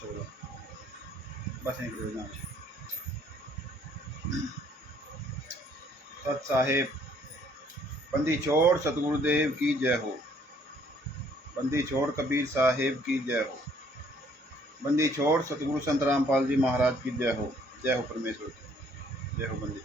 छोड़ो बस निकलो यहाँ से। सत साहेब बंदी छोड़ सतगुरुदेव की जय हो। बंदी छोड़ कबीर साहेब की जय हो। बंदी छोड़ सतगुरु संत रामपाल जी महाराज की जय हो। जय हो परमेश्वर की जय हो। बंदी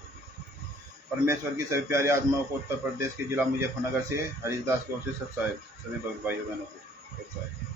परमेश्वर की सभी प्यारी आत्माओं को उत्तर प्रदेश के जिला मुजफ्फरनगर से हरिदास की ओर से सत साहेब सभी भगत भाइयों बहनों को सत साहेब।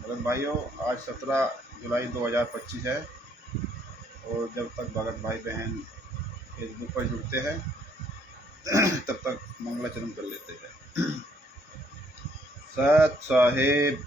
भगत भाइयों आज 17 जुलाई 2025 है और जब तक भगत भाई बहन फेसबुक पर जुड़ते हैं तब तक मंगलाचरण कर लेते हैं। सत साहेब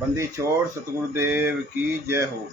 बंदी छोड़ सतगुरुदेव की जय हो।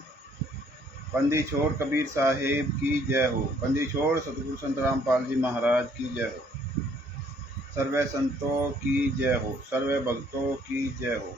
बंदी छोड़ कबीर साहेब की जय हो। बंदी छोड़ सतगुरु संत रामपाल जी महाराज की जय हो। सर्वे संतों की जय हो। सर्वे भक्तों की जय हो।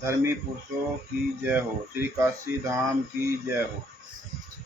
धर्मी पुरुषों की जय हो। श्री काशी धाम की जय हो।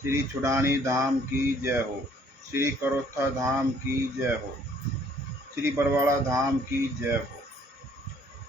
श्री छुड़ानी धाम की जय हो। श्री करोथा धाम की जय हो। श्री बरवाड़ा धाम की जय हो।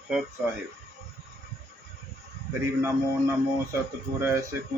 सत साहिब गरीब नमो नमो सतपुर ऐसकू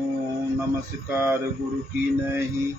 नमस्कार गुरु की नहीं।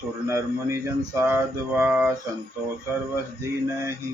सुर नर मुनि जन साधवा संतो सर्वस दीनहि।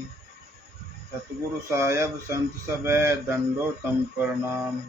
सतगुरु साहेब संत सबे दंडो तम प्रणाम।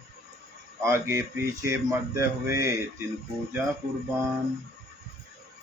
आगे पीछे मध्य हुए तिन पूजा कुर्बान।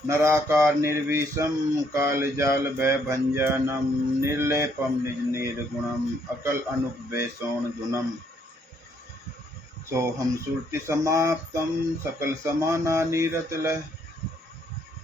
नराकार निर्विषम काल जाल भय भंजनम। निर्लेपम निज निर्गुणम अकल अनुप बेसोण धुनम। सोहम सुरति समाप्तम सकल समाना नीरतल।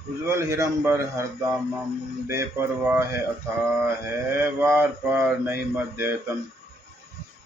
उज्ज्वल हिरंबर हरदामम बेपरवाह है अथाह है वार पार नहीं मध्यतम।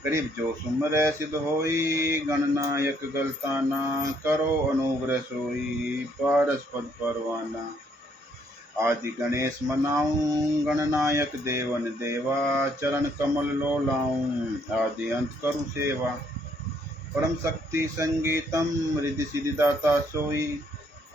करीब जो सुमरै सिद्ध होई गणनायक गलताना। करो अनुग्रह सोई पारस पद परवाना। आदि गणेश मनाऊं गणनायक देवन देवा। चरण कमल लो लाऊं आदि अंत करूं सेवा। परम शक्ति संगीतम रिद्धि सिद्धि दाता सोई।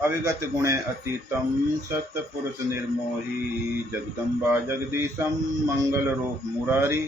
अविगत गुणे अतीतम सतपुरुष निर्मोही। जगदम्बा जगदीशम मंगल रूप मुरारी।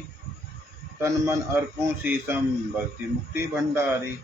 तन मन अर्पूं शीशम भक्ति मुक्ति भंडारी।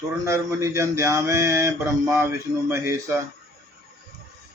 सुर नर मुनि जन ध्यावे ब्रह्मा विष्णु महेशा।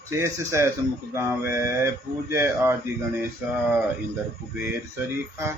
शेष सहस मुख गावे पूजय आदि गणेशा। इंद्र कुबेर सरीखा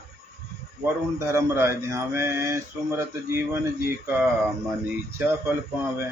वरुण धर्म राय ध्यावे। सुमरत जीवन जी का मन इच्छा फल पावे।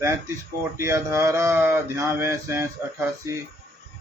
33 कोटि अधारा ध्यावे शेष 88।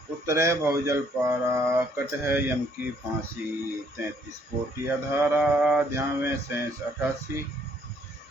उतरे भवजल पारा कट है यम की फांसी। 33 कोटि अधारा ध्यावे शेष 88।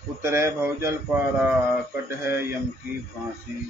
उतरे भवजल पारा कट है यम की फांसी।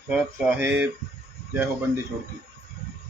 सत साहेब जय हो। बंदी छोड़ की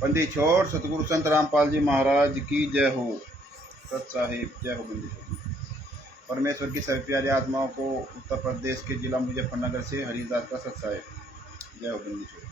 बंदी छोड़ सतगुरु संत रामपाल जी महाराज की जय हो। सत साहिब जय हो। बंदी छोड़ परमेश्वर की सभी प्यारी आत्माओं को उत्तर प्रदेश के जिला मुजफ्फरनगर से हरिदास का सत साहिब जय हो। बंदी छोड़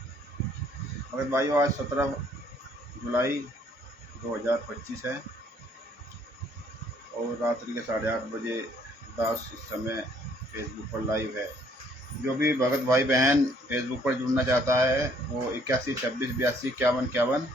भगत भाइयों आज 17 जुलाई 2025 है और रात्रि के 8:30 बजे दास इस समय फेसबुक पर लाइव है। जो भी भगत भाई बहन फेसबुक पर जुड़ना चाहता है वो 81 26 82 51 51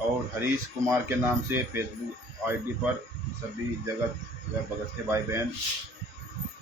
और हरीश कुमार के नाम से फेसबुक आईडी पर सभी जगत या भगत के भाई बहन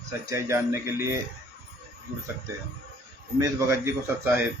सच्चाई जानने के लिए जुड़ सकते हैं। उमेश भगत जी को सत साहेब।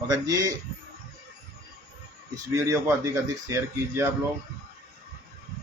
भगत जी इस वीडियो को अधिक अधिक शेयर कीजिए आप लोग,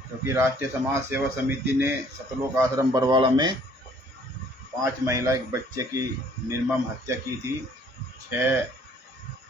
क्योंकि राष्ट्रीय समाज सेवा समिति ने सतलोक आश्रम बरवाला में 5 महिला एक बच्चे की निर्मम हत्या की थी। 6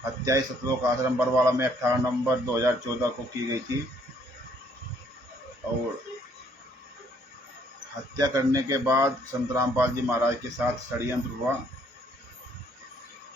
हत्याएं सतलोक आश्रम बरवाला में 18 नवंबर 2014 को की गई थी और हत्या करने के बाद संत रामपाल जी महाराज के साथ षड्यंत्र हुआ।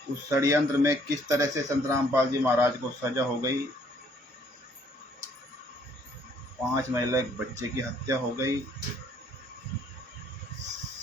उस षड्यंत्र में किस तरह से संत रामपाल जी महाराज को सजा हो गई। 5 महिला एक बच्चे की हत्या हो गई।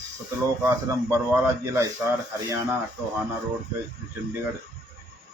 सतलोक आश्रम बरवाला जिला हिसार हरियाणा टोहाना रोड पे चंडीगढ़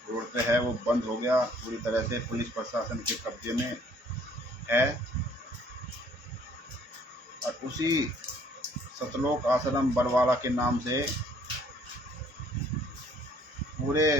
रोड पे है वो बंद हो गया। पूरी तरह से पुलिस प्रशासन के कब्जे में है और उसी सतलोक आश्रम बरवाला के नाम से पूरे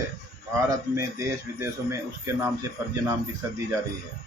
भारत में देश विदेशों में उसके नाम से फर्जी नाम की दी जा रही है।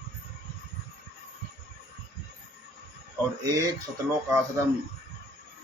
और एक सतलोक आश्रम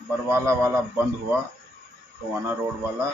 बरवाला वाला बंद हुआ, टोहाना रोड वाला।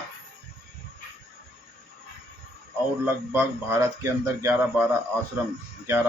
और लगभग भारत के अंदर 11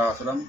आश्रम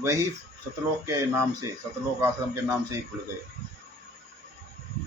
वही सतलोक के नाम से, सतलोक आश्रम के नाम से ही खुल गए।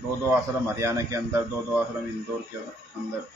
2 आश्रम हरियाणा के अंदर, 2 आश्रम इंदौर के अंदर।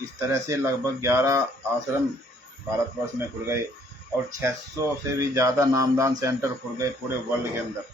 इस तरह से लगभग 11 आश्रम भारतवर्ष में खुल गए और 600 से भी ज़्यादा नामदान सेंटर खुल गए पूरे वर्ल्ड के अंदर।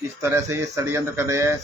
किस तरह से ये षड्यंत्र कर रहे हैं,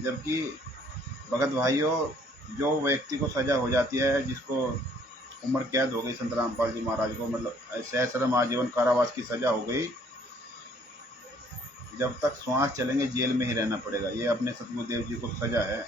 जबकि भगत भाइयों, जो व्यक्ति को सजा हो जाती है, जिसको उम्र कैद हो गई, संत रामपाल जी महाराज को मतलब सश्रम आजीवन कारावास की सजा हो गई, जब तक श्वास चलेंगे जेल में ही रहना पड़ेगा। ये अपने सतगुरुदेव जी को सजा है।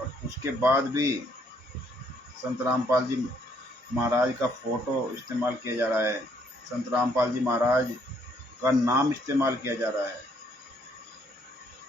और उसके बाद भी संत रामपाल जी महाराज का फोटो इस्तेमाल किया जा रहा है, संत रामपाल जी महाराज का नाम इस्तेमाल किया जा रहा है।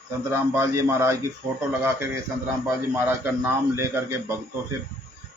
संत रामपाल जी महाराज की फोटो लगा कर संत रामपाल जी महाराज का नाम लेकर के भक्तों से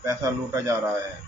पैसा लूटा जा रहा है?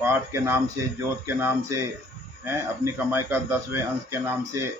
पाठ के नाम से, जोत के नाम से, अपनी कमाई का 10वें अंश के नाम से,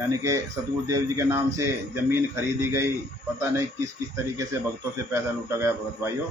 यानी कि सतगुरुदेव जी के नाम से जमीन खरीदी गई। पता नहीं किस किस तरीके से भक्तों से पैसा लूटा गया भगत भाइयों।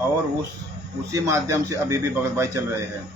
और उसी माध्यम से अभी भी भगत भाई चल रहे हैं।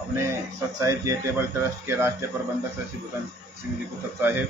अपने सतसाहिब चैरिटेबल ट्रस्ट के राष्ट्रीय प्रबंधक शशि भूषण सिंह जी को सतसाहिब।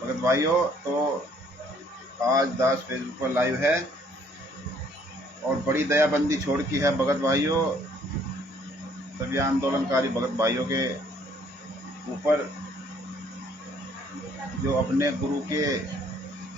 भगत भाइयों, तो आज दास फेसबुक पर लाइव है और बड़ी दयाबंदी छोड़ की है भगत भाइयों सभी आंदोलनकारी भगत भाइयों के ऊपर, जो अपने गुरु के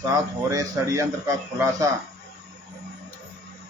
साथ हो रहे षड्यंत्र का खुलासा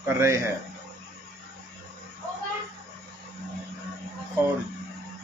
कर रहे हैं। और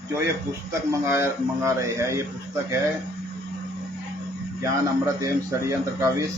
जो ये पुस्तक मंगा रहे हैं, ये पुस्तक है ज्ञान अमृत एवं षड्यंत्र का विष,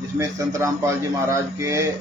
जिसमें संत रामपाल जी महाराज के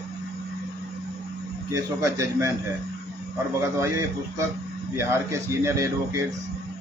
केसों का जजमेंट है। और भगत भाइयों, ये पुस्तक बिहार के सीनियर एडवोकेट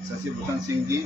शशि भूषण सिंह जी,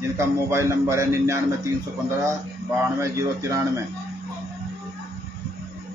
जिनका मोबाइल नंबर है 99-315-92-093,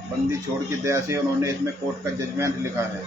बंदी छोड़ की दया से उन्होंने इसमें कोर्ट का जजमेंट लिखा है।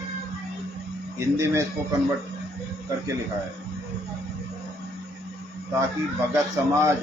हिंदी में इसको कन्वर्ट करके लिखा है, ताकि भगत समाज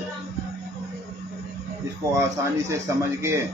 इसको आसानी से समझ के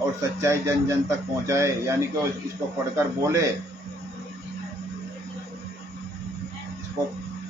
और सच्चाई जन जन तक पहुंचाए, यानी कि इसको पढ़कर बोले।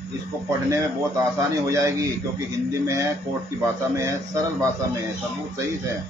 इसको पढ़ने में बहुत आसानी हो जाएगी, क्योंकि हिंदी में है, कोर्ट की भाषा में है, सरल भाषा में है, सबूत सही से है।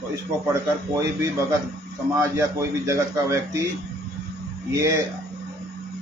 तो इसको पढ़कर कोई भी भगत समाज या कोई भी जगत का व्यक्ति ये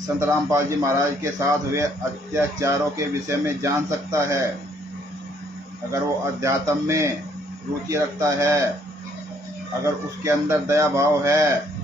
संत रामपाल जी महाराज के साथ हुए अत्याचारों के विषय में जान सकता है। अगर वो अध्यात्म में रुचि रखता है, अगर उसके अंदर दया भाव है,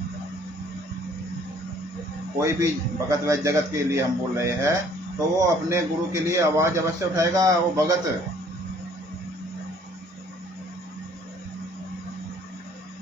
कोई भी भगत व जगत के लिए हम बोल रहे हैं, तो वो अपने गुरु के लिए आवाज अवश्य उठाएगा। वो भगत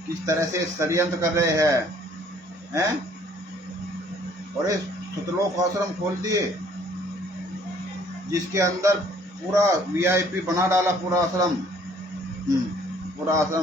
किस तरह से षड्यंत्र कर रहे हैं? और ये सतलोक आश्रम खोल दिए, जिसके अंदर पूरा वीआईपी बना डाला, पूरा आश्रम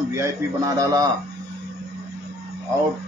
वीआईपी बना डाला और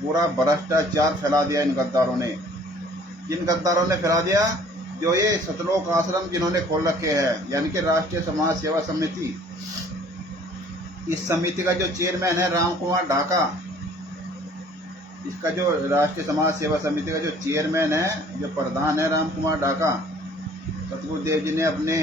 पूरा भ्रष्टाचार फैला दिया इन गद्दारों ने। किन गद्दारों ने फैला दिया? जो ये सतलोक आश्रम जिन्होंने खोल रखे हैं, यानी कि राष्ट्रीय समाज सेवा समिति। इस समिति का जो चेयरमैन है राम कुमार ढाका, इसका जो राष्ट्रीय समाज सेवा समिति का जो चेयरमैन है, जो प्रधान है राम कुमार ढाका, सतगुरुदेव जी ने अपने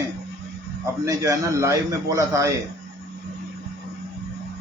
जो है ना लाइव में बोला था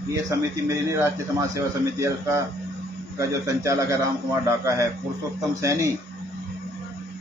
ये समिति मेरी नहीं, राष्ट्रीय समाज सेवा समिति है। उसका जो संचालक है राम कुमार ढाका है। पुरुषोत्तम सैनी,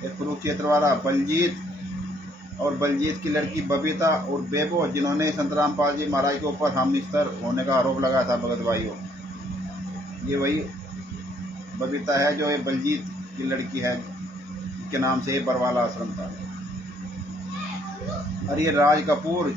एक कुरुक्षेत्र वाला, बलजीत और बलजीत की लड़की बबीता और बेबो, जिन्होंने संत रामपाल जी महाराज के ऊपर हमनिस्तर होने का आरोप लगाया था भगत भाइयों। ये वही बबीता है जो ये बलजीत की लड़की है, के नाम से ये बरवाला आश्रम था। और ये राज कपूर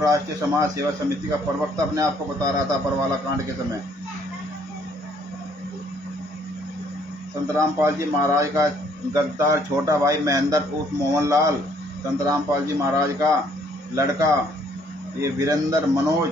राष्ट्रीय समाज सेवा समिति का प्रवक्ता अपने आप को बता रहा था बरवाला कांड के समय। संत रामपाल जी महाराज का गद्दार छोटा भाई महेंद्र उर्फ मोहनलाल संत रामपाल जी महाराज का लड़का ये वीरेंद्र मनोज,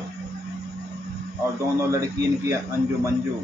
और दोनों लड़की इनकी अंजू मंजू,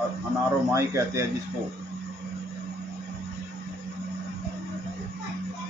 और अनारो माई कहते हैं जिसको।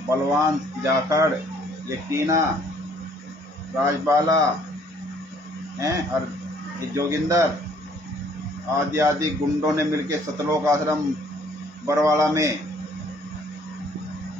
बलवान जाखड़, ये टीना, राजबाला हैं, और ये जोगिंदर आदि आदि गुंडों ने मिलकर सतलोक आश्रम बरवाला में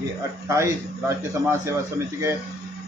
ये 28 राष्ट्रीय समाज सेवा समिति के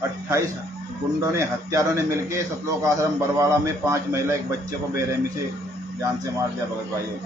28 गुंडों ने, हत्यारों ने मिलकर सतलोक आश्रम बरवाला में 5 महिला एक बच्चे को बेरहमी से जान से मार दिया भगत भाइयों।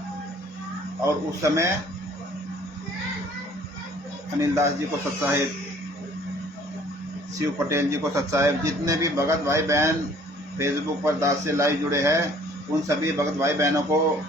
और उस समय अनिल दास जी को सतसाहेब, शिव पटेल जी को सतसाहेब, जितने भी भगत भाई बहन फेसबुक पर दास से लाइव जुड़े हैं उन सभी भगत भाई बहनों को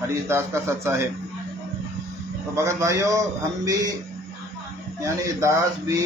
हरीश दास का सतसाहेब। तो भगत भाइयों, हम भी यानी दास भी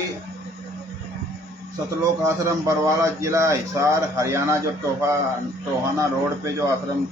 सतलोक आश्रम बरवाला, जिला हिसार, हरियाणा, जो टोहाना रोड पे जो आश्रम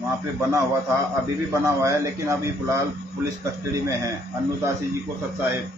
वहाँ पे बना हुआ था, अभी भी बना हुआ है, लेकिन अभी फिलहाल पुलिस कस्टडी में है। अन्नुदासी जी को सतसाहेब।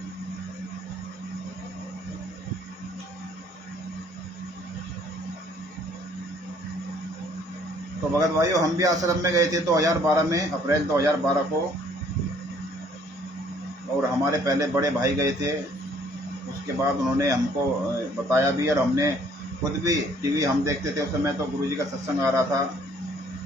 तो भगत भाइयों, हम भी आश्रम में गए थे 2012 में, अप्रैल 2012 को, और हमारे पहले बड़े भाई गए थे। उसके बाद उन्होंने हमको बताया भी, और हमने खुद भी टीवी हम देखते थे। उस समय तो गुरुजी का सत्संग आ रहा था।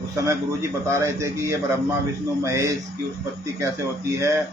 उस समय गुरुजी बता रहे थे कि ये ब्रह्मा विष्णु महेश की उत्पत्ति कैसे होती है,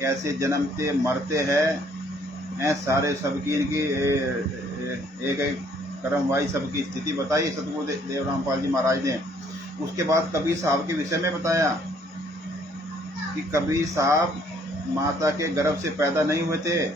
कैसे जन्मते मरते हैं, सारे सबकी इनकी एक एक कर्मवाही सबकी स्थिति बताई सतगुरु देव रामपाल जी महाराज ने। उसके बाद कबीर साहब के विषय में बताया कि कबीर साहब माता के गर्भ से पैदा नहीं हुए थे,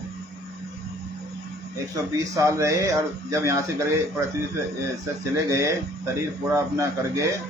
120 साल रहे, और जब यहाँ से गए पृथ्वी से चले गए, शरीर पूरा अपना कर गए,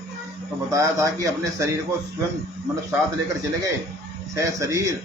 तो बताया था कि अपने शरीर को स्वयं मतलब साथ लेकर चले गए, सह शरीर।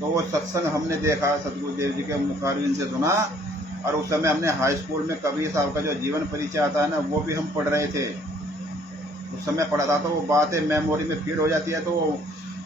तो वो सत्संग हमने देखा, सतगुरु देव जी के मुखारविंद से सुना, और उस समय हमने हाई स्कूल में कबीर साहब का जो जीवन परिचय आता है ना, वो भी हम पढ़ रहे थे। उस समय पढ़ा था, तो वो बातें मेमोरी में फीड हो जाती है। तो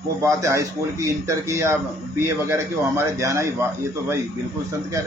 वो बातें हाई स्कूल की, इंटर की या बीए वगैरह की, वो हमारे ध्यान आई। ये तो भाई बिल्कुल संत क्या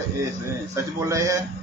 सच बोल रहे हैं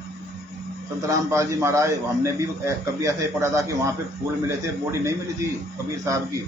संत रामपाल जी महाराज। हमने भी कभी ऐसे ही पढ़ा था कि वहाँ पे फूल मिले थे, बॉडी नहीं मिली थी कबीर साहब की।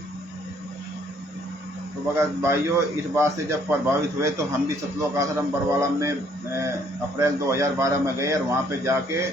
तो भगत भाइयों, इस बात से जब प्रभावित हुए तो हम भी सतलोक आश्रम बरवाला में अप्रैल 2012 में गए, और वहाँ पे जाके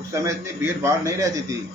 उस समय इतनी भीड़ भाड़ नहीं रहती थी।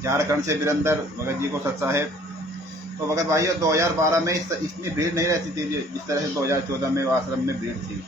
झारखंड से वीरेंद्र भगत जी को सतसाहेब। तो भगत भाइयों, 2012 में इतनी भीड़ नहीं रहती थी जिस तरह से 2014 में आश्रम में भीड़ थी।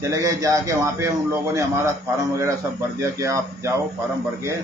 चले गए, जाके वहाँ पे उन लोगों ने हमारा फार्म वगैरह सब भर दिया कि आप जाओ फार्म भर के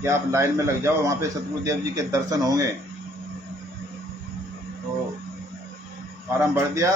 कि आप लाइन में लग जाओ, वहाँ पे सतगुरु देव जी के दर्शन होंगे। तो फार्म भर दिया।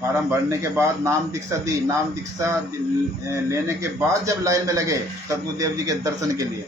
फार्म भरने के बाद नाम दीक्षा दी। नाम दीक्षा लेने के बाद जब लाइन में लगे सतगुरु देव जी के दर्शन के लिए,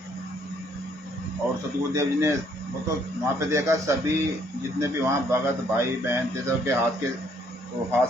और सतगुरु देव जी ने वो तो वहाँ पे देखा, सभी जितने भी वहाँ भगत भाई बहन थे सबके हाथ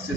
से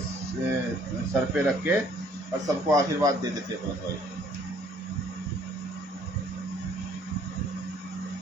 सर पे रख के और सबको आशीर्वाद देते थे। भाई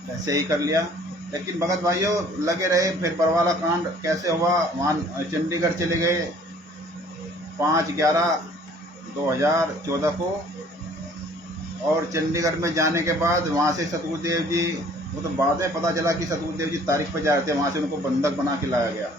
ऐसे ही कर लिया। लेकिन भगत भाइयों लगे रहे। फिर बरवाला कांड कैसे हुआ, वहाँ चंडीगढ़ चले गए 5/11/2014 को, और चंडीगढ़ में जाने के बाद वहाँ से सतगुरु देव जी, वो तो बाद में पता चला कि सतगुरु देव जी तारीख पर जा रहे थे, वहाँ से उनको बंधक बना के लाया गया।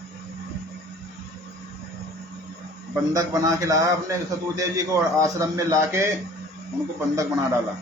बंधक बना के लाया अपने सतगुरु देव जी को, और आश्रम में लाके उनको बंधक बना डाला।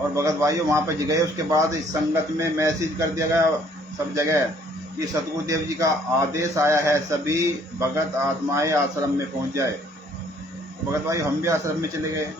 और भगत भाइयों वहाँ पे गए, उसके बाद इस संगत में मैसेज कर दिया गया सब जगह कि सतगुरु देव जी का आदेश आया है सभी भगत आत्माएं आश्रम में पहुँच जाए। तो भगत भाइयों हम भी आश्रम में चले गए।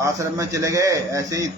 आश्रम में चले गए, ऐसे ही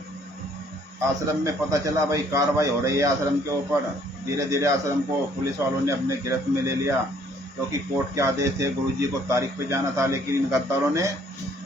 आश्रम में पता चला भाई कार्रवाई हो रही है आश्रम के ऊपर। धीरे धीरे आश्रम को पुलिस वालों ने अपने गिरफ्त में ले लिया, क्योंकि कोर्ट के आदेश थे, गुरुजी को तारीख पे जाना था। लेकिन इन गद्दारों ने,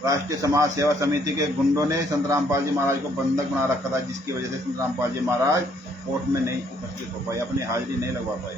राष्ट्रीय समाज सेवा समिति के गुंडों ने संत रामपाल जी महाराज को बंधक बना रखा था, जिसकी वजह से संत रामपाल जी महाराज कोर्ट में नहीं उपस्थित हो पाए, अपनी हाजिरी नहीं लगवा पाए।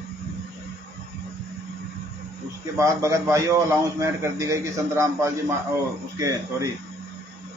उसके बाद भगत भाइयों अनाउंसमेंट कर दी गई कि संत रामपाल जी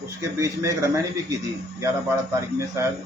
उसके बीच में एक रमैनी भी की थी 11-12 तारीख में, शायद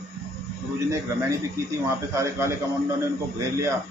गुरुजी ने एक रमैनी भी की थी। वहाँ पे सारे काले कमांडो ने उनको घेर लिया,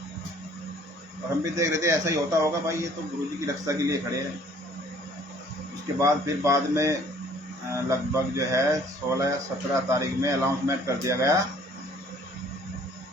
और हम भी देख रहे थे ऐसा ही होता होगा भाई, ये तो गुरुजी की रक्षा के लिए खड़े हैं। उसके बाद फिर बाद में लगभग जो है 16 या 17 तारीख में अनाउंसमेंट कर दिया गया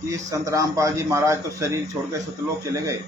कि संत रामपाल जी महाराज तो शरीर छोड़ के सतलोक चले गए।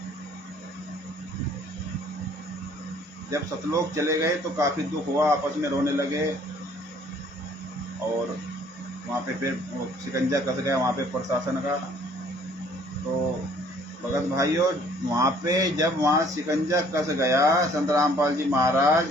जब सतलोक चले गए तो काफ़ी दुख हुआ, आपस में रोने लगे और वहाँ पे फिर शिकंजा कस गया वहाँ पे प्रशासन का। तो भगत भाइयों, वहाँ पे जब वहाँ शिकंजा कस गया संत रामपाल जी महाराज,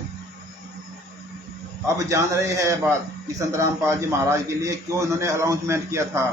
अब जान रहे हैं बात कि संत रामपाल जी महाराज के लिए क्यों इन्होंने अनाउंसमेंट किया था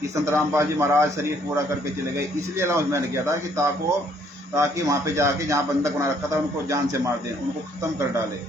कि संत रामपाल जी महाराज शरीर पूरा करके चले गए। इसलिए अनाउंसमेंट किया था कि ताकि वहाँ पे जाके जहाँ बंधक बना रखा था उनको जान से मार दें, उनको खत्म कर डाले।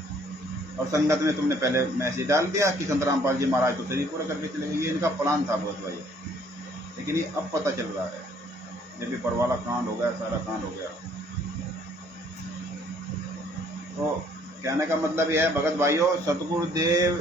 और संगत में तुमने पहले मैसेज डाल दिया कि संत रामपाल जी महाराज तो शरीर पूरा करके चले गए। ये इनका प्लान था बहुत भाई, लेकिन ये अब पता चल रहा है जब भी परवाला कांड हो गया, सारा कांड हो गया। तो कहने का मतलब यह है भगत भाइयों, सतगुरुदेव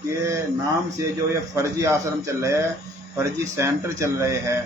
के नाम से जो ये फर्जी आश्रम चल रहे हैं, फर्जी सेंटर चल रहे हैं,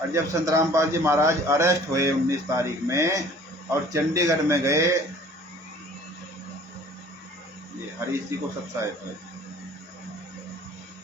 और जब संत रामपाल जी महाराज अरेस्ट हुए 19 तारीख में और चंडीगढ़ में गए, ये हरीश जी को सत्साहित है,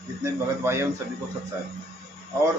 जितने भगत भाई हैं उन सभी को सत्साहित। और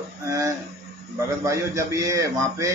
भगत भाइयों, जब ये वहाँ पे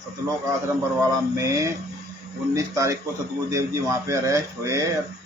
सतलोक आश्रम बरवाला में 19 तारीख को सतगुरुदेव जी वहाँ पे अरेस्ट हुए,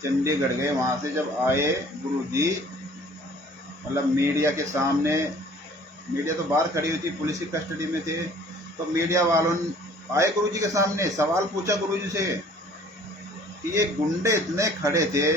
चंडीगढ़ गए। वहाँ से जब आए गुरु जी, मतलब मीडिया के सामने, मीडिया तो बाहर खड़ी हुई थी, पुलिस की कस्टडी में थे, तो मीडिया वालों आए गुरु जी के सामने, सवाल पूछा गुरु जी से कि ये गुंडे इतने खड़े थे,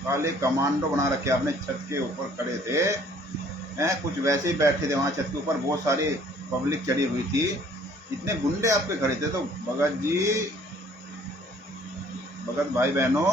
काले कमांडो बना रखे आपने, छत के ऊपर खड़े थे, कुछ वैसे ही बैठे थे वहाँ छत के ऊपर, बहुत सारी पब्लिक चढ़ी हुई थी, इतने गुंडे आपके खड़े थे। तो भगत जी, भगत भाई बहनों,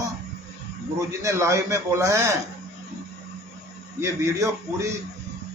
गुरु जी ने लाइव में बोला है, ये वीडियो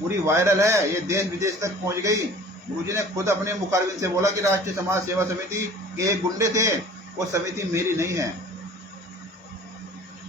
पूरी वायरल है, ये देश विदेश तक पहुंच गई। गुरुजी ने खुद अपने मुखारबिन से बोला कि राष्ट्रीय समाज सेवा समिति के गुंडे थे, वो समिति मेरी नहीं है।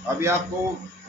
अभी आपको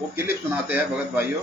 वो क्लिप सुनाते हैं भगत भाइयों।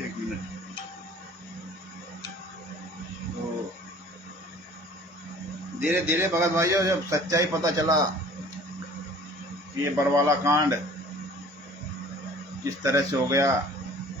एक मिनट। तो धीरे धीरे भगत भाइयों जब सच्चाई पता चला कि ये बरवाला कांड किस तरह से हो गया,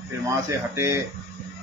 फिर वहाँ से हटे,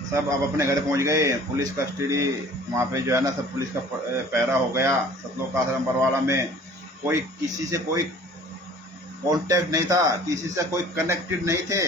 सब अब अपने घर पहुँच गए। पुलिस कस्टडी वहाँ पे जो है ना, सब पुलिस का पहरा हो गया। सतलोक आश्रम बरवाला में कोई किसी से कोई कांटेक्ट नहीं था, किसी से कोई कनेक्टेड नहीं थे।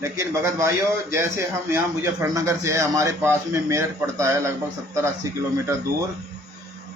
लेकिन भगत भाइयों, जैसे हम यहाँ मुजफ्फरनगर से है, हमारे पास में मेरठ पड़ता है लगभग 70-80 किलोमीटर दूर,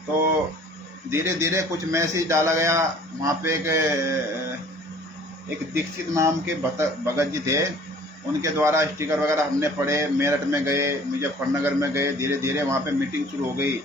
तो धीरे धीरे कुछ मैसेज डाला गया। वहाँ पे एक दीक्षित नाम के भगत जी थे, उनके द्वारा स्टिकर वगैरह हमने पढ़े, मेरठ में गए, मुजफ्फरनगर में गए, धीरे धीरे वहाँ पे मीटिंग शुरू हो गई।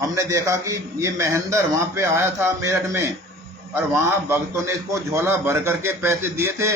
हमने देखा कि ये महेंद्र वहाँ पे आया था मेरठ में, और वहाँ भक्तों ने इसको झोला भर करके पैसे दिए थे।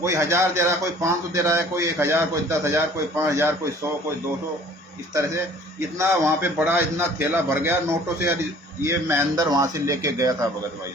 कोई 1000 दे रहा है, कोई 500 दे रहा है, कोई 1000, कोई 10,000, कोई 5,000, कोई 100, कोई 200, इस तरह से इतना वहाँ पे बड़ा इतना थैला भर गया नोटों से। ये महेंद्र वहाँ से लेके गया था भगत भाई।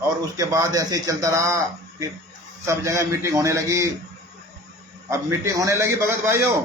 और उसके बाद ऐसे ही चलता रहा, फिर सब जगह मीटिंग होने लगी। अब मीटिंग होने लगी भगत भाइयों,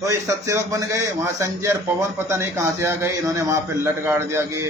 तो ये सतसेवक बन गए। वहाँ संजय और पवन पता नहीं कहाँ से आ गए, इन्होंने वहाँ पे लट गाड़ दिया कि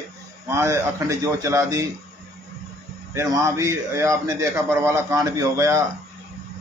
वहाँ अखंड ज्योत चला दी। फिर वहाँ भी आपने देखा बरवाला कांड भी हो गया,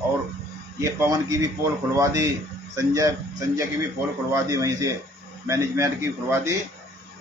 और ये पवन की भी पोल खुलवा दी, संजय की भी पोल खुलवा दी, वहीं से मैनेजमेंट की खुलवा दी,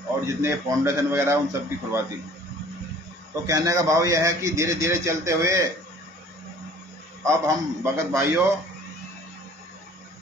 और जितने फाउंडेशन वगैरह उन सब की खुलवा दी। तो कहने का भाव यह है कि धीरे धीरे चलते हुए अब हम भगत भाइयों,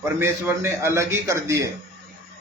परमेश्वर ने अलग ही कर दिए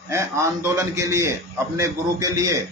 हैं आंदोलन के लिए, अपने गुरु के लिए,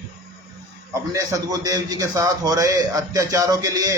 अपने सदगुरुदेव जी के साथ हो रहे अत्याचारों के लिए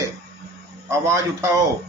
आवाज उठाओ।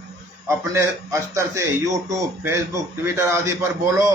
अपने स्तर से यूट्यूब, फेसबुक, ट्विटर आदि पर बोलो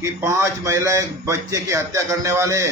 कि 5 महिला एक बच्चे की हत्या करने वाले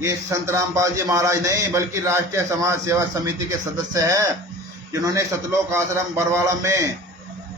ये संत रामपाल जी महाराज नहीं, बल्कि राष्ट्रीय समाज सेवा समिति के सदस्य हैं, जिन्होंने सतलोक आश्रम बरवाला में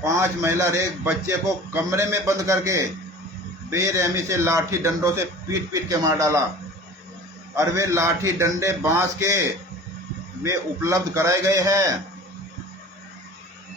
5 महिला एक बच्चे को कमरे में बंद करके बेरहमी से लाठी डंडों से पीट पीट के मार डाला। और वे लाठी डंडे बांस के वे उपलब्ध कराए गए हैं,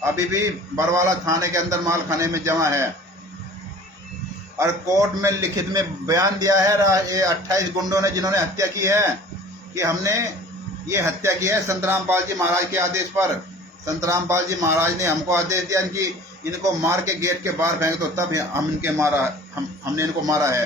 अभी भी बरवाला थाने के अंदर माल खाने में जमा है। और कोर्ट में लिखित में बयान दिया है ये 28 गुंडों ने जिन्होंने हत्या की है कि हमने ये हत्या की है संत रामपाल जी महाराज के आदेश पर। संत रामपाल जी महाराज ने हमको आदेश दिया कि इनको मार के गेट के बाहर फेंक दो, तब हमने इनको मारा है।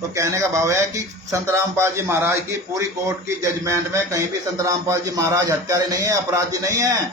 तो कहने का भाव है कि संत रामपाल जी महाराज की पूरी कोर्ट की जजमेंट में कहीं भी संत रामपाल जी महाराज हत्यारे नहीं है, अपराधी नहीं है,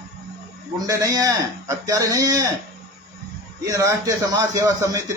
गुंडे नहीं है, हत्यारे नहीं है। इन राष्ट्रीय समाज सेवा समिति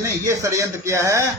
ने ये षड्यंत्र किया है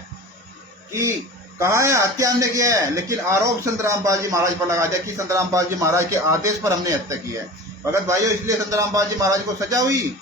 कि कहा है हत्या हमने किया है, लेकिन आरोप संत रामपाल जी महाराज पर लगा दिया कि संत रामपाल जी महाराज के आदेश पर हमने हत्या की है। भगत भाइयों, इसलिए संत रामपाल जी महाराज को सजा हुई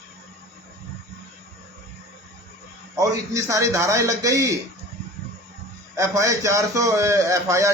और इतनी सारी धाराएं लग गई। FIR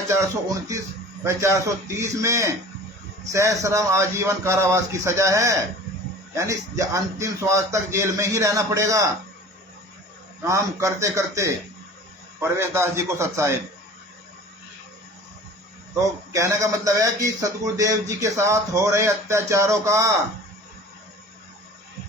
429 व 430 में सहश्रम आजीवन कारावास की सजा है, यानी अंतिम श्वास तक जेल में ही रहना पड़ेगा काम करते करते। परवेश दास जी को सत्साहिब। तो कहने का मतलब है कि सतगुरुदेव जी के साथ हो रहे अत्याचारों का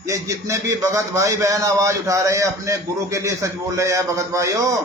ये जितने भी भगत भाई बहन आवाज उठा रहे हैं, अपने गुरु के लिए सच बोल रहे हैं भगत भाइयों,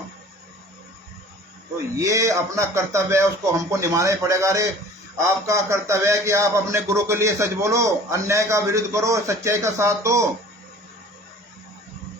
तो ये अपना कर्तव्य है, उसको हमको निभाना ही पड़ेगा। अरे आपका कर्तव्य है कि आप अपने गुरु के लिए सच बोलो, अन्याय का विरोध करो, सच्चाई का साथ दो।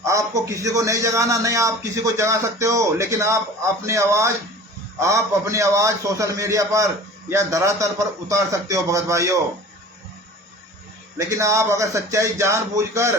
आपको किसी को नहीं जगाना, नहीं आप किसी को जगा सकते हो, लेकिन आप अपनी आवाज सोशल मीडिया पर या धरातल पर उतार सकते हो भगत भाइयों। लेकिन आप अगर सच्चाई जानबूझकर,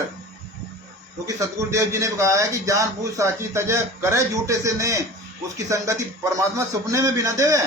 क्योंकि सतगुरुदेव जी ने कहा है कि जानबूझ साची तजय करे झूठे से ने, उसकी संगति परमात्मा सपने में भी न देवे।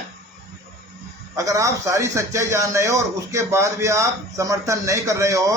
अगर आप सारी सच्चाई जान रहे हो और उसके बाद भी आप समर्थन नहीं कर रहे हो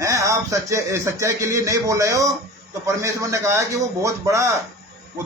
हैं, आप सच्चाई के लिए नहीं बोल रहे हो, तो परमेश्वर ने कहा है कि वो बहुत बड़ा वो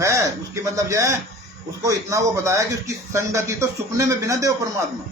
है, उसकी मतलब यह है, उसको इतना वो बताया कि उसकी संगति तो सुपने में भी न दे परमात्मा।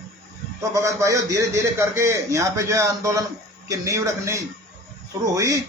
तो भगत भाइयों, धीरे धीरे करके यहाँ पे जो है आंदोलन की नींव रखनी शुरू हुई।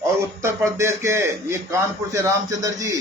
और उत्तर प्रदेश के ये कानपुर से रामचंद्र जी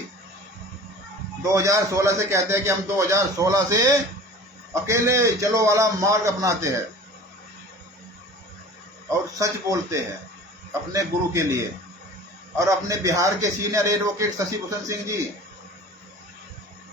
2016 से कहते हैं कि हम 2016 से अकेले चलो वाला मार्ग अपनाते हैं और सच बोलते हैं अपने गुरु के लिए। और अपने बिहार के सीनियर एडवोकेट शशि भूषण सिंह जी,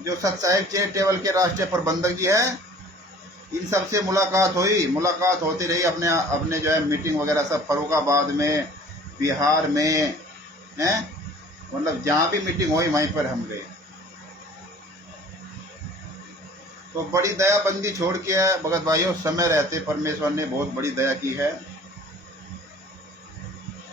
जो सत्साहिब चैरिटेबल के राष्ट्रीय प्रबंधक जी है, इन सब से मुलाकात होती रही। अपने जो है मीटिंग वगैरह सब फर्रुखाबाद में, बिहार में हैं, मतलब जहाँ भी मीटिंग हुई वहीं पर हम गए। तो बड़ी दयाबंदी छोड़ के है भगत भाइयों, समय रहते परमेश्वर ने बहुत बड़ी दया की है।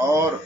और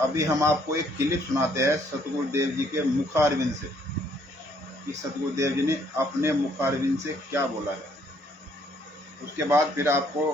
अभी हम आपको एक क्लिप सुनाते हैं सतगुरुदेव जी के मुखारविंद से, कि सतगुरुदेव जी ने अपने मुखारविंद से क्या बोला है। उसके बाद फिर आपको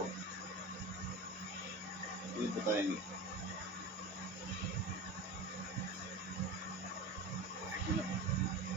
बताएंगे।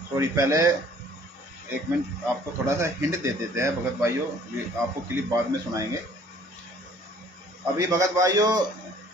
सॉरी, पहले एक मिनट आपको थोड़ा सा हिंट दे देते हैं भगत भाइयों, आपको क्लिप बाद में सुनाएंगे। अभी भगत भाइयों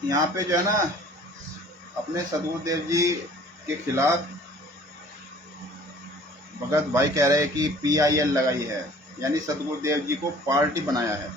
यहाँ पे जो है ना, अपने सतगुरुदेव जी के खिलाफ भगत भाई कह रहे हैं कि PIL लगाई है, यानी सतगुरुदेव जी को पार्टी बनाया है।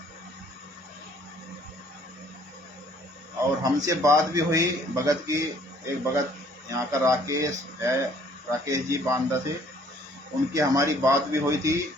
और हमसे बात भी हुई भगत की, एक भगत यहाँ का राकेश है, राकेश जी बांदा से, उनकी हमारी बात भी हुई थी।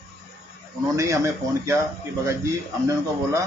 उन्होंने ही हमें फ़ोन किया कि भगत जी, हमने उनको बोला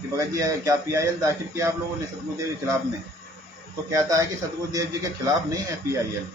कि भगत जी क्या PIL दाखिल किया आप लोगों ने सतगुरुदेव के खिलाफ में? तो कहता है कि सतगुरुदेव जी के खिलाफ नहीं है PIL।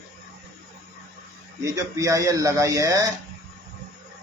ये जो PIL लगाई है,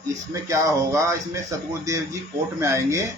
इसमें क्या होगा, इसमें सतगुरुदेव जी कोर्ट में आएंगे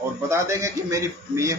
और बता देंगे कि ये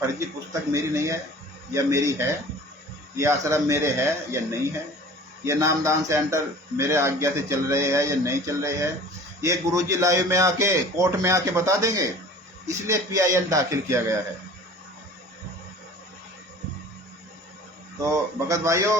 फर्जी पुस्तक मेरी नहीं है या मेरी है, ये आश्रम मेरे है या नहीं है, ये नामदान सेंटर मेरे आज्ञा से चल रहे हैं या नहीं चल रहे हैं, ये गुरुजी लाइव में आके कोर्ट में आके बता देंगे। इसलिए PIL दाखिल किया गया है। तो भगत भाइयों,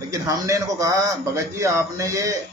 लेकिन हमने इनको कहा भगत जी, आपने ये,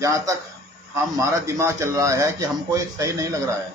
जहाँ तक हमारा दिमाग चल रहा है कि हमको ये सही नहीं लग रहा है।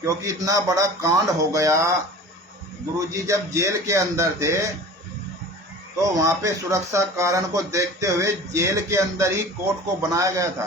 क्योंकि इतना बड़ा कांड हो गया। गुरुजी जब जेल के अंदर थे तो वहां पे सुरक्षा कारण को देखते हुए जेल के अंदर ही कोर्ट को बनाया गया था।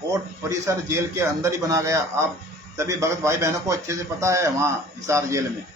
कोर्ट परिसर जेल के अंदर ही बना गया। आप सभी भगत भाई बहनों को अच्छे से पता है, वहां हिसार जेल में,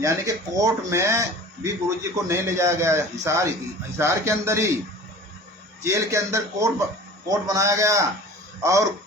यानी कि कोर्ट में भी गुरुजी को नहीं ले जाया गया। हिसार के अंदर ही जेल के अंदर कोर्ट बनाया गया। और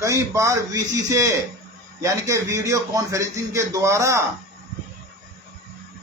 कई बार वीसी से, यानी कि वीडियो कॉन्फ्रेंसिंग के द्वारा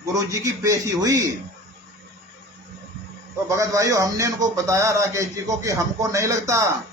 गुरुजी की पेशी हुई। तो भगत भाइयों, हमने उनको बताया राकेश जी को कि हमको नहीं लगता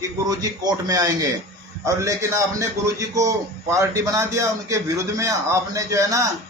कि गुरुजी कोर्ट में आएंगे, और लेकिन आपने गुरुजी को पार्टी बना दिया। उनके विरुद्ध में आपने जो है ना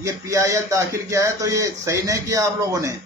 ये PIL दाखिल किया है, तो ये सही नहीं किया आप लोगों ने।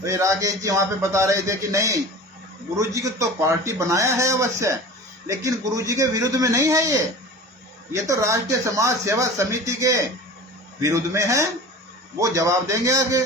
तो ये राकेश जी वहां पे बता रहे थे कि नहीं, गुरुजी की तो पार्टी बनाया है अवश्य, लेकिन गुरुजी के विरुद्ध में नहीं है। ये तो राष्ट्रीय समाज सेवा समिति के विरुद्ध में है, वो जवाब देंगे आगे।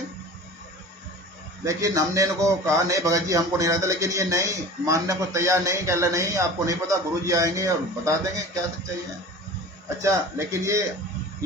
लेकिन हमने इनको कहा नहीं भगत जी, हमको नहीं लगता, लेकिन ये नहीं मानने को तैयार नहीं। कह रहे नहीं, आपको नहीं पता, गुरुजी आएंगे और बता देंगे क्या सच्चाई है। अच्छा, लेकिन ये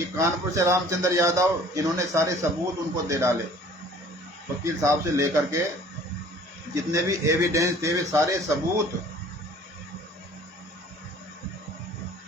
कानपुर से रामचंद्र यादव, इन्होंने सारे सबूत उनको दे डाले, वकील साहब से लेकर के जितने भी एविडेंस थे वे सारे सबूत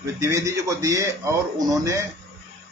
वे द्विवेदी जी को दिए, और उन्होंने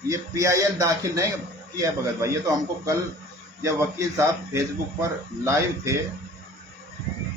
ये PIL दाखिल नहीं किया भगत भाई। ये तो हमको कल जब वकील साहब फेसबुक पर लाइव थे,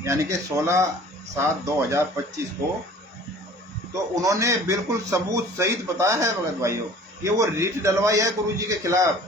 यानी कि 16/7/2025 को, तो उन्होंने बिल्कुल सबूत सहित बताया है भगत भाइयों। ये वो रीट डलवाई है गुरुजी के खिलाफ।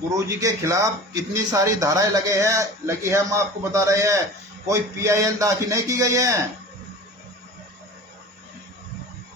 गुरुजी के खिलाफ कितनी सारी धाराएं लगी है, हम आपको बता रहे हैं। कोई PIL दाखिल नहीं की गई है,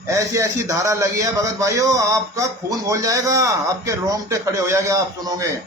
ऐसी धारा लगी है भगत भाइयों, आपका खून खोल जाएगा, आपके रोंगटे खड़े हो जाएंगे आप सुनोगे।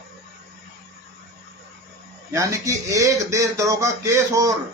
यानी कि एक देशद्रोह का केस, और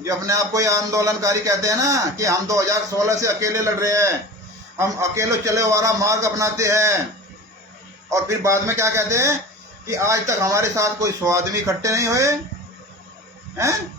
जो अपने आप को ये आंदोलनकारी कहते हैं ना कि हम 2016 से अकेले लड़ रहे हैं, हम अकेले चले वाला मार्ग अपनाते हैं, और फिर बाद में क्या कहते हैं कि आज तक हमारे साथ कोई 100 आदमी इकट्ठे नहीं हुए हैं।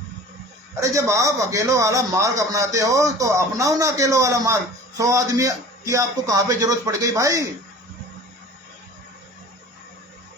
अरे जब आप अकेलो वाला मार्ग अपनाते हो तो अपनाओ ना अकेलो वाला मार्ग। 100 आदमी की आपको कहाँ पे जरूरत पड़ गई भाई।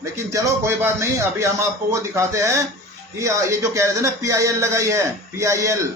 लेकिन चलो कोई बात नहीं, अभी हम आपको वो दिखाते हैं कि ये जो कह रहे थे ना PIL लगाई है, PIL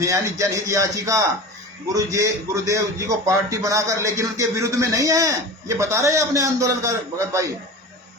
यानी जनहित याचिका, गुरुदेव जी को पार्टी बनाकर, लेकिन उनके विरुद्ध में नहीं है। ये बता रहे हैं अपने आंदोलनकार भगत भाई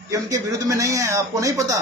कि उनके विरुद्ध में नहीं है। आपको नहीं पता,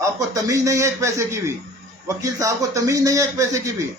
आपको तमीज नहीं है एक पैसे की भी, वकील साहब को तमीज नहीं है एक पैसे की भी।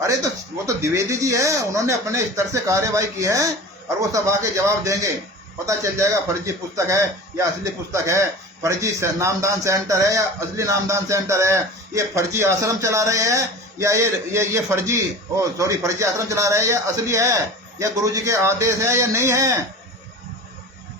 अरे तो वो तो द्विवेदी जी है, उन्होंने अपने स्तर से कार्यवाही की है, और वो सब आके जवाब देंगे। पता चल जाएगा फर्जी पुस्तक है या असली पुस्तक है, फर्जी नामदान सेंटर है या असली नामदान सेंटर है, ये फर्जी आश्रम चला रहे हैं या ये फर्जी फर्जी आश्रम चला रहे हैं, या असली है, या गुरुजी के आदेश है या नहीं है।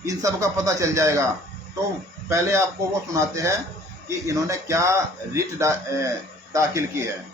इन सब का पता चल जाएगा। तो पहले आपको वो सुनाते हैं कि इन्होंने क्या रिट दाखिल की है।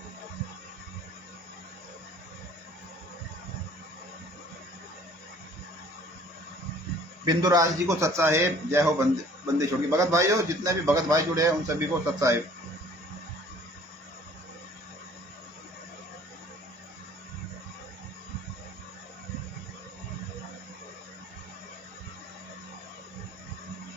बिंदु राज जी को सत साहेब, जय हो बंदी छोड़ की। भगत भाइयों, जितने भी भगत भाई जुड़े हैं उन सभी को सत साहेब।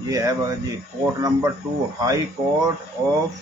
ये है Bhagat ji, court number 2, high court of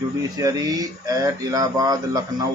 judiciary at Allahabad Lucknow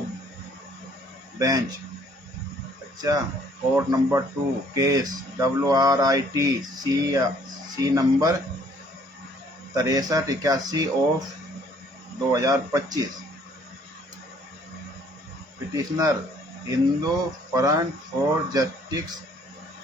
bench. अच्छा, court number 2, case WRIT C number 6381/2025। Petitioner Hindu front for justice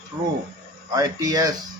through ITS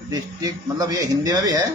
district, मतलब ये हिंदी में भी है,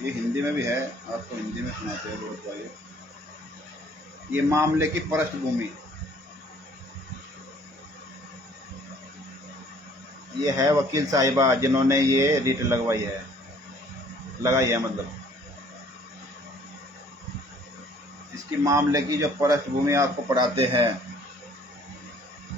ये हिंदी में भी है, आपको हिंदी में सुनाते हैं बहुत भाई। ये मामले की पृष्ठभूमि, ये है वकील साहिबा जिन्होंने ये रीट लगाई है, मतलब इसकी मामले की जो पृष्ठभूमि आपको पढ़ाते हैं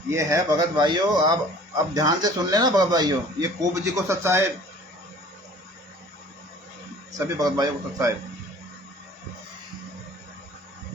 ये है भगत भाइयों। आप अब ध्यान से सुन लेना भगत भाइयों, ये खूब जी को सत साहेब, सभी भगत भाइयों को सत साहेब।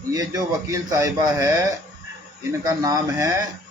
ये जो वकील साहिबा है इनका नाम है,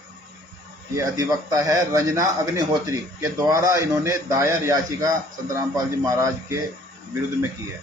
ये अधिवक्ता है रंजना अग्निहोत्री के द्वारा इन्होंने दायर याचिका संत रामपाल जी महाराज के विरुद्ध में की है।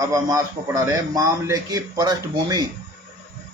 अब हम आपको पढ़ा रहे हैं मामले की पृष्ठभूमि।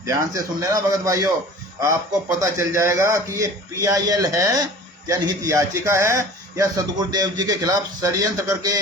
ध्यान से सुन लेना भगत भाइयों, आपको पता चल जाएगा कि ये PIL है, जनहित याचिका है, या सदगुरुदेव जी के खिलाफ षड्यंत्र करके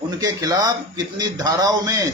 उनके खिलाफ कितनी धाराओं में,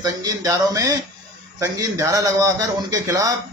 संगीन धारा लगवाकर उनके खिलाफ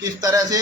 किस तरह से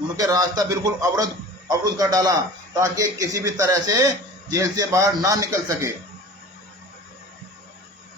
उनके रास्ता बिल्कुल अवरुद्ध कर डाला ताकि किसी भी तरह से जेल से बाहर ना निकल सके।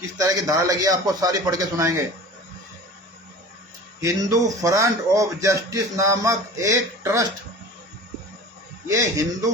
किस तरह की धारा लगी है आपको सारी पढ़ के सुनाएंगे। हिंदू फ्रंट ऑफ जस्टिस नामक एक ट्रस्ट, ये हिंदू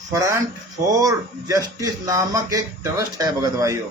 फ्रंट फॉर जस्टिस नामक एक ट्रस्ट है भगत भाइयों,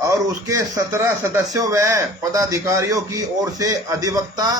और उसके 17 सदस्यों व पदाधिकारियों की ओर से अधिवक्ता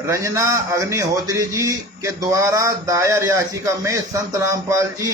रंजना अग्निहोत्री जी के द्वारा दायर याचिका में संत रामपाल जी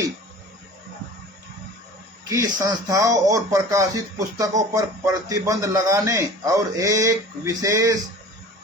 की संस्थाओं और प्रकाशित पुस्तकों पर प्रतिबंध लगाने और एक विशेष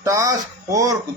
टास्क फोर्स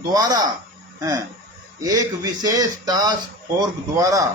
द्वारा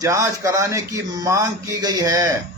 जांच कराने की मांग की गई है।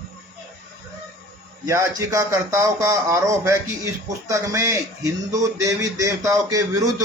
याचिकाकर्ताओं का आरोप है कि इस पुस्तक में हिंदू देवी देवताओं के विरुद्ध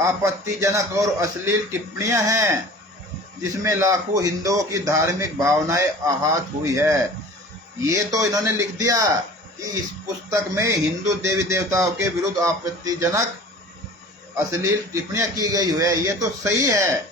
आपत्तिजनक और अश्लील टिप्पणियां हैं, जिसमें लाखों हिंदुओं की धार्मिक भावनाएं आहत हुई है। ये तो इन्होंने लिख दिया कि इस पुस्तक में हिंदू देवी देवताओं के विरुद्ध आपत्तिजनक अश्लील टिप्पणियां की गई है, ये तो सही है।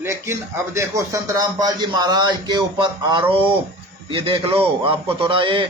लेकिन अब देखो संत रामपाल जी महाराज के ऊपर आरोप, ये देख लो, आपको थोड़ा ये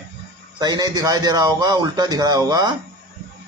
सही नहीं दिखाई दे रहा होगा, उल्टा दिख रहा होगा।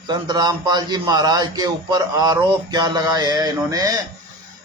संत रामपाल जी महाराज के ऊपर आरोप क्या लगाए हैं इन्होंने,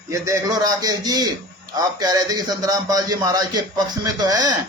ये देख लो। राकेश जी, आप कह रहे थे कि संत रामपाल जी महाराज के पक्ष में तो है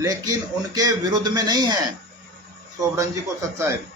लेकिन उनके विरुद्ध में नहीं है। सोबरन जी को सत साहेब,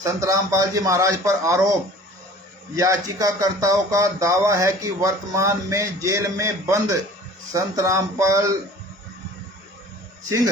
संत रामपाल जी महाराज पर आरोप। याचिकाकर्ताओं का दावा है कि वर्तमान में जेल में बंद संत रामपाल सिंह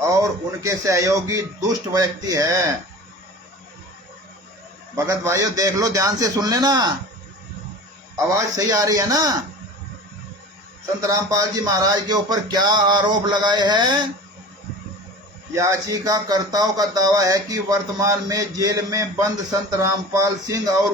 और उनके सहयोगी दुष्ट व्यक्ति है। भगत भाइयों देख लो, ध्यान से सुन लेना, आवाज सही आ रही है ना। संत रामपाल जी महाराज के ऊपर क्या आरोप लगाए हैं। याचिकाकर्ताओं का दावा है कि वर्तमान में जेल में बंद संत रामपाल सिंह और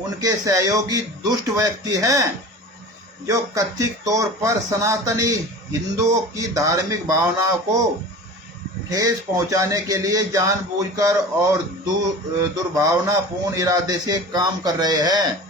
उनके सहयोगी दुष्ट व्यक्ति हैं, जो कथित तौर पर सनातनी हिंदुओं की धार्मिक भावनाओं को ठेस पहुंचाने के लिए जानबूझकर और दुर्भावनापूर्ण इरादे से काम कर रहे हैं।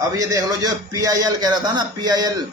अब ये देख लो, जो PIL कह रहा था ना, PIL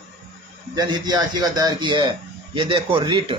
जनहित याचिका दायर की है, ये देखो रिट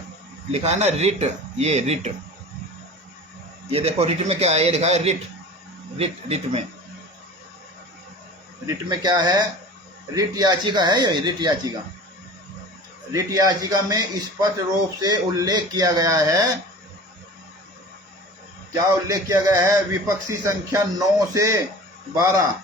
लिखा है ना, रिट, ये रिट, ये देखो रिट में क्या है, ये लिखा है रिट में क्या है, रिट याचिका है ये, रिट याचिका में स्पष्ट रूप से उल्लेख किया गया है। क्या उल्लेख किया गया है, विपक्षी संख्या 9 से 12,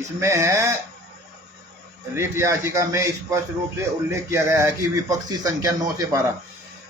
इसमें है रिट याचिका में स्पष्ट रूप से उल्लेख किया गया है कि विपक्षी संख्या 9 से 12।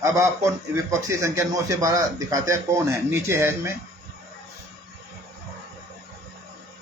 अब आपको विपक्षी संख्या 9 से 12 दिखाते हैं कौन है, नीचे है इसमें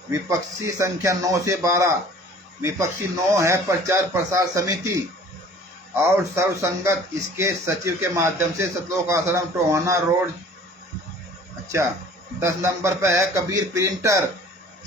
विपक्षी संख्या 9 से 12। विपक्षी 9 है प्रचार प्रसार समिति और सर्वसंगत, इसके सचिव के माध्यम से सतलोक आश्रम टोहाना रोड। अच्छा, 10 नंबर पे है Kabir printer,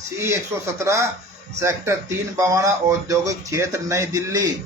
C117 sector 3 Bawana औद्योगिक क्षेत्र नई दिल्ली।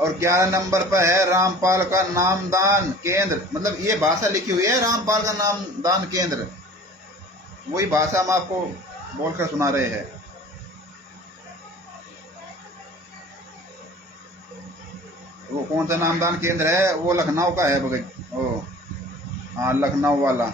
और 11 नंबर पर है रामपाल का नामदान केंद्र, मतलब ये भाषा लिखी हुई है रामपाल का नामदान केंद्र, वही भाषा हम आपको बोलकर सुना रहे हैं। वो कौन सा नामदान केंद्र है, वो लखनऊ का है। हाँ, लखनऊ वाला।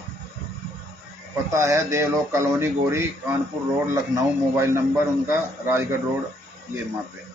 पता है देवलोक कॉलोनी, गोरी Kanpur road, Lucknow. Mobile number उनका राजगढ़ रोड, ये वहाँ पे।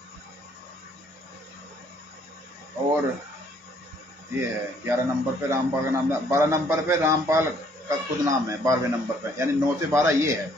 और ये है 11 नंबर पे रामपाल का नाम, 12 नंबर पे रामपाल का खुद नाम है, 12वें नंबर पे, यानी 9 से 12 ये है।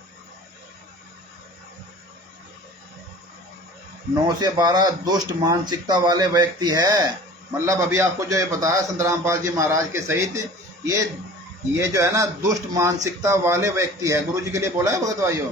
9 से 12 दुष्ट मानसिकता वाले व्यक्ति है। मतलब अभी आपको जो ये बताया संत रामपाल जी महाराज के सहित, ये जो है ना दुष्ट मानसिकता वाले व्यक्ति है। गुरु जी के लिए बोला है भगत भाइयों,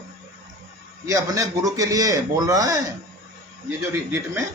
ये अपने गुरु के लिए बोल रहा है। ये जो रिट में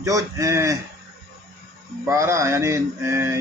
जो 12 यानी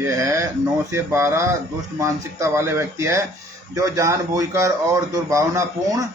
ये है 9 से 12 दुष्ट मानसिकता वाले व्यक्ति है, जो जानबूझकर और दुर्भावनापूर्ण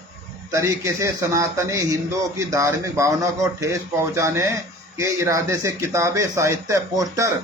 तरीके से सनातनी हिंदुओं की धार्मिक भावना को ठेस पहुंचाने के इरादे से किताबें, साहित्य, पोस्टर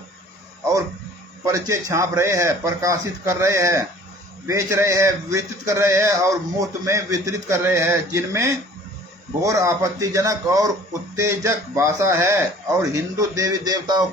और पर्चे छाप रहे हैं, प्रकाशित कर रहे हैं, बेच रहे हैं, वितरित कर रहे हैं और मुफ्त में वितरित कर रहे हैं, जिनमें घोर आपत्तिजनक और उत्तेजक भाषा है और हिंदू देवी देवताओं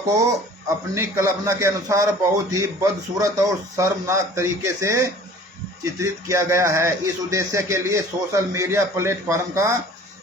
को अपनी कल्पना के अनुसार बहुत ही बदसूरत और शर्मनाक तरीके से चित्रित किया गया है। इस उद्देश्य के लिए सोशल मीडिया प्लेटफॉर्म का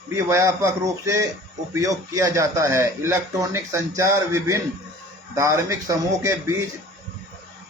भी व्यापक रूप से उपयोग किया जाता है। इलेक्ट्रॉनिक संचार विभिन्न धार्मिक समूह के बीच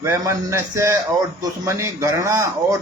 वैमनस्य और दुश्मनी, घृणा और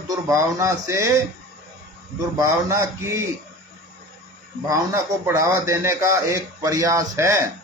दुर्भावना की भावना को बढ़ावा देने का एक प्रयास है।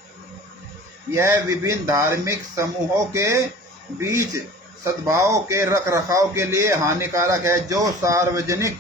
यह विभिन्न धार्मिक समूहों के बीच सद्भाव के रखरखाव के लिए हानिकारक है, जो सार्वजनिक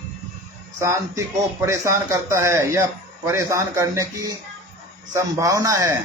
शांति को परेशान करता है या परेशान करने की संभावना है।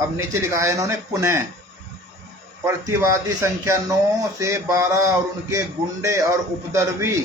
अब नीचे लिखा है इन्होंने पुनः, प्रतिवादी संख्या 9 से 12 और उनके गुंडे और उपद्रवी,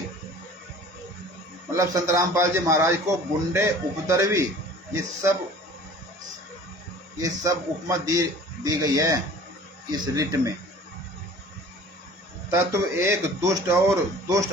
मतलब संत रामपाल जी महाराज को गुंडे, उपद्रवी, ये सब उपमा दी गई है इस रिट में। तत्व एक दुष्ट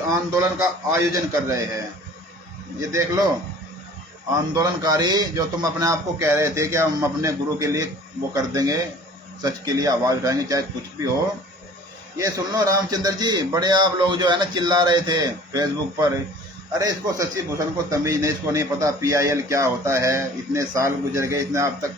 आंदोलन का आयोजन कर रहे हैं। ये देख लो, आंदोलनकारी जो तुम अपने आप को कह रहे थे कि हम अपने गुरु के लिए वो कर देंगे, सच के लिए आवाज उठाएंगे चाहे कुछ भी हो। ये सुन लो रामचंद्र जी, बड़े आप लोग जो है ना चिल्ला रहे थे फेसबुक पर, अरे इसको शशि भूषण को तमीज नहीं, इसको नहीं पता PIL क्या होता है, इतने साल गुजर गए, इतने अब तक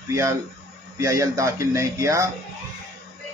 PIL दाखिल नहीं किया।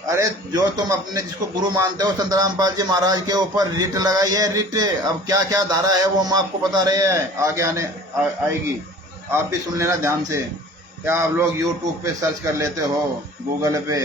अरे जो तुम अपने जिसको गुरु मानते हो संत रामपाल जी महाराज के ऊपर रिट लगाई है, रिट अब क्या क्या धारा है वो हम आपको बता रहे हैं, आगे आएगी, आप भी सुन लेना ध्यान से। क्या आप लोग YouTube पे सर्च कर लेते हो, गूगल पे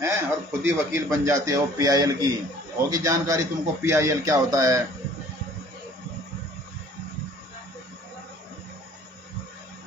हैं, और खुद ही वकील बन जाते हो PIL की, होगी जानकारी तुमको PIL क्या होता है,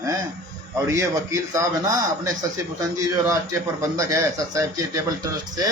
हैं? और ये वकील साहब है ना, अपने शशि भूषण जी जो राष्ट्रीय प्रबंधक है सत्साई चैरिटेबल ट्रस्ट से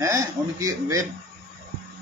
हैं, उनकी वे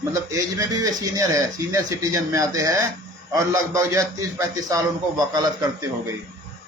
मतलब एज में भी वे सीनियर सिटीजन में आते हैं, और लगभग जो है 30-35 साल उनको वकालत करते हो गई।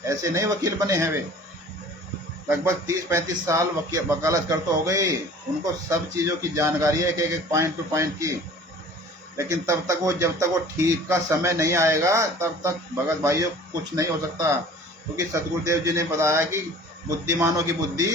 ऐसे नहीं वकील बने हैं वे, लगभग 30-35 साल वकालत करते हो गई, उनको सब चीज़ों की जानकारी है, एक पॉइंट टू पॉइंट की। लेकिन जब तक वो ठीक का समय नहीं आएगा तब तक भगत भाइयों कुछ नहीं हो सकता, क्योंकि सदगुरुदेव जी ने बताया कि बुद्धिमानों की बुद्धि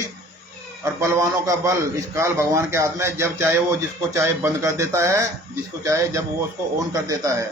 और बलवानों का बल इस काल भगवान के हाथ में, जब चाहे वो जिसको चाहे बंद कर देता है, जिसको चाहे जब वो उसको ऑन कर देता है।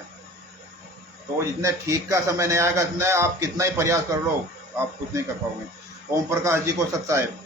तो जितने ठीक का समय नहीं आएगा इतने आप कितना ही प्रयास कर लो, आप कुछ नहीं कर पाओगे। ओम प्रकाश जी को सत साहेब।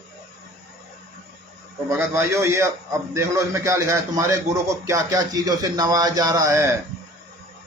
तो भगत भाइयों ये अब देख लो इसमें क्या लिखा है, तुम्हारे गुरु को क्या क्या चीजों से नवाया जा रहा है,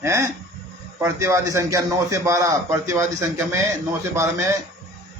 हैं? प्रतिवादी संख्या 9 से 12, प्रतिवादी संख्या में 9 से 12 में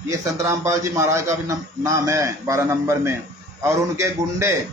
ये संत रामपाल जी महाराज का भी नाम है 12 नंबर में, और उनके गुंडे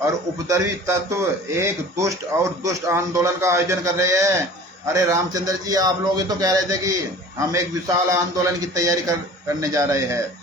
और उपद्रवी तत्व एक दुष्ट आंदोलन का आयोजन कर रहे हैं। अरे रामचंद्र जी, आप लोग तो कह रहे थे कि हम एक विशाल आंदोलन की तैयारी करने जा रहे हैं,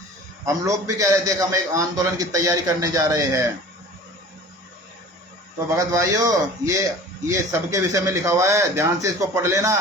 हम लोग भी कह रहे थे कि हम एक आंदोलन की तैयारी करने जा रहे हैं। तो भगत भाइयों ये सबके विषय में लिखा हुआ है, ध्यान से इसको पढ़ लेना।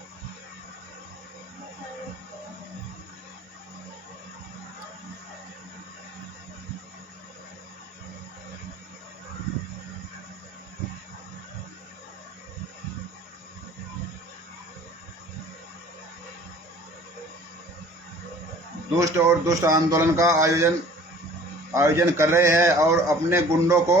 दुष्ट और दुष्ट आंदोलन का आयोजन कर रहे हैं और अपने गुंडों को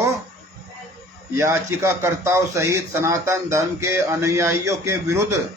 याचिकाकर्ताओं सहित सनातन धर्म के अनुयायियों के विरुद्ध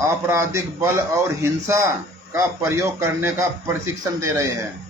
आपराधिक बल और हिंसा का प्रयोग करने का प्रशिक्षण दे रहे हैं।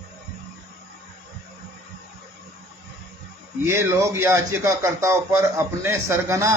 ये लोग याचिकाकर्ताओं पर अपने सरगना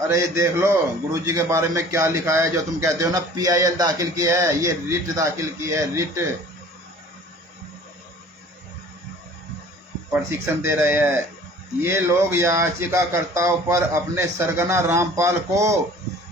अरे देख लो गुरुजी के बारे में क्या लिखा है, जो तुम कहते हो ना PIL दाखिल की है, ये रिट दाखिल की है, रिट प्रशिक्षण दे रहे हैं। ये लोग याचिकाकर्ताओं पर अपने सरगना रामपाल को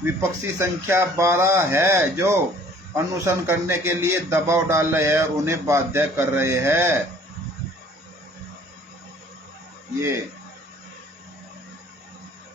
विपक्षी संख्या 12 है जो अनुसरण करने के लिए दबाव डाल रहे हैं और उन्हें बाध्य कर रहे हैं। ये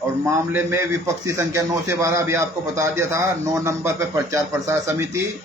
और मामले में विपक्षी संख्या 9 से 12 अभी आपको बता दिया था। 9 नंबर पर प्रचार प्रसार समिति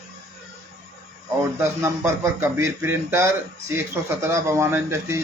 और 10 नंबर पर कबीर प्रिंटर, 117 भवाना इंडस्ट्री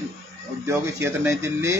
औद्योगिक क्षेत्र नई दिल्ली।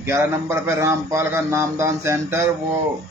11 नंबर पर रामपाल का नामदान सेंटर वो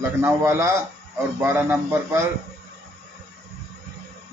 लखनऊ वाला और 12 नंबर पर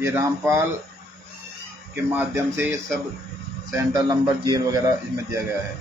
ये रामपाल के माध्यम से ये सब सेंटर नंबर जेल वगैरह इसमें दिया गया है।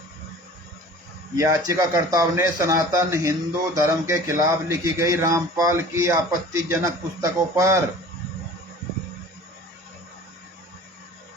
याचिकाकर्ताओं ने सनातन हिंदू धर्म के खिलाफ लिखी गई रामपाल की आपत्तिजनक पुस्तकों पर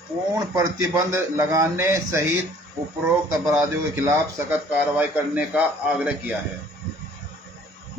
पूर्ण प्रतिबंध लगाने सहित उपरोक्त अपराधियों के खिलाफ सख्त कार्रवाई करने का आग्रह किया है।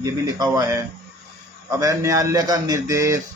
ये भी लिखा हुआ है। अब है न्यायालय का निर्देश।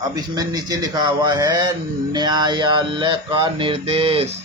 अब इसमें नीचे लिखा हुआ है न्यायालय का निर्देश,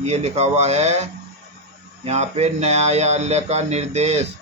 ये लिखा हुआ है यहाँ पे न्यायालय का निर्देश।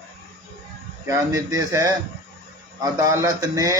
क्या निर्देश है? अदालत ने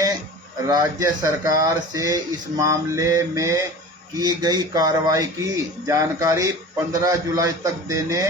राज्य सरकार से इस मामले में की गई कार्रवाई की जानकारी 15 जुलाई तक देने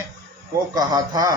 को कहा था।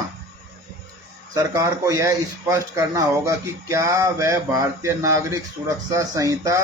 सरकार को यह स्पष्ट करना होगा कि क्या वह भारतीय नागरिक सुरक्षा संहिता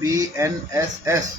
BNSS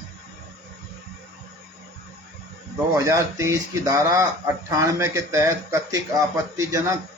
2023 की धारा 98 के तहत कथित आपत्तिजनक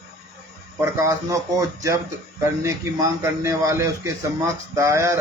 प्रकाशनों को जब्त करने की मांग करने वाले उसके समक्ष दायर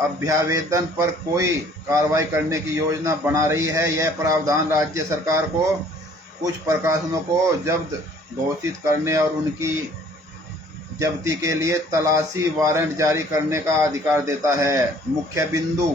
अभ्यावेदन पर कोई कार्रवाई करने की योजना बना रही है। यह प्रावधान राज्य सरकार को कुछ प्रकाशनों को जब्त घोषित करने और उनकी जब्ती के लिए तलाशी वारंट जारी करने का अधिकार देता है। मुख्य बिंदु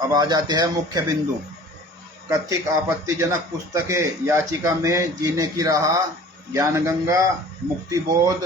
अब आ जाते हैं मुख्य बिंदु। कथित आपत्तिजनक पुस्तकें याचिका में जीने की राह, ज्ञानगंगा, मुक्तिबोध,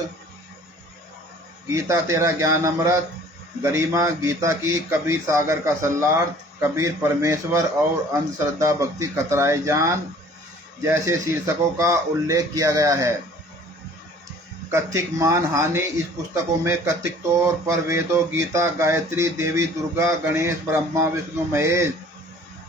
गीता तेरा ज्ञान अमृत, गरिमा गीता की, कबीर सागर का सल्लार्थ, कबीर परमेश्वर और अंधश्रद्धा भक्ति खतराए जान जैसे शीर्षकों का उल्लेख किया गया है। कथित मानहानि इस पुस्तकों में कथित तौर पर वेदों, गीता, गायत्री, देवी दुर्गा, गणेश, ब्रह्मा, विष्णु, महेश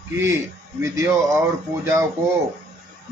की विधियों और पूजाओं को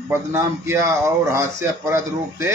बदनाम किया और हास्यप्रद रूप से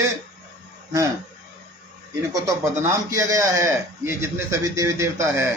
इनको तो बदनाम किया गया है, ये जितने सभी देवी देवता है,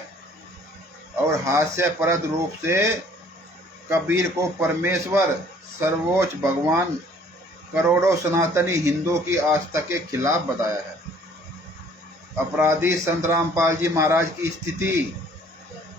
और हास्यप्रद रूप से कबीर को परमेश्वर सर्वोच्च भगवान करोड़ों सनातनी हिंदुओं की आस्था के खिलाफ बताया है। अपराधी संत रामपाल जी महाराज की स्थिति।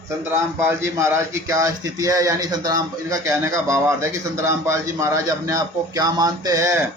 संत रामपाल जी महाराज की क्या स्थिति है, यानी संत राम, इनका कहने का भावार्थ है कि संत रामपाल जी महाराज अपने आप को क्या मानते हैं।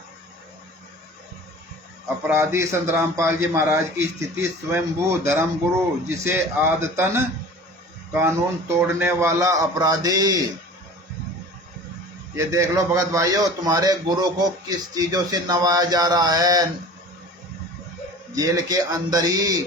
अपराधी संत रामपाल जी महाराज की स्थिति स्वयंभू धर्मगुरु, जिसे आदतन कानून तोड़ने वाला अपराधी। ये देख लो भगत भाइयों, तुम्हारे गुरु को किस चीजों से नवाया जा रहा है, जेल के अंदर ही।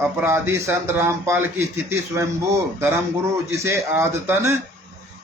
अपराधी संत रामपाल की स्थिति स्वयंभू धर्मगुरु, जिसे आदतन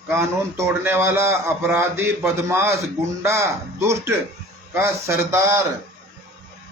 कानून तोड़ने वाला अपराधी, बदमाश, गुंडा, दुष्ट का सरदार।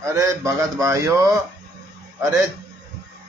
अरे भगत भाइयों, अरे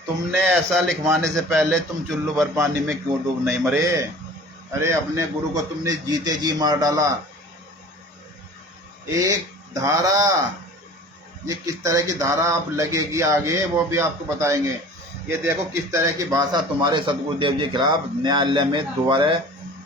तुमने ऐसा लिखवाने से पहले तुम चुल्लू भर पानी में क्यों डूब नहीं मरे? अरे अपने गुरु को तुमने जीते जी मार डाला। एक धारा, ये किस तरह की धारा अब लगेगी आगे वो भी आपको बताएंगे। ये देखो किस तरह की भाषा तुम्हारे सदगुरुदेव जी के खिलाफ न्यायालय में दोबारा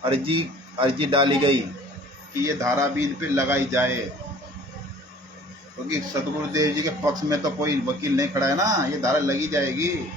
अर्जी डाली गई कि ये धारा भी इन पे लगाई जाए, क्योंकि सतगुरुदेव जी के पक्ष में तो कोई वकील नहीं खड़ा है ना, ये धारा लगी जाएगी।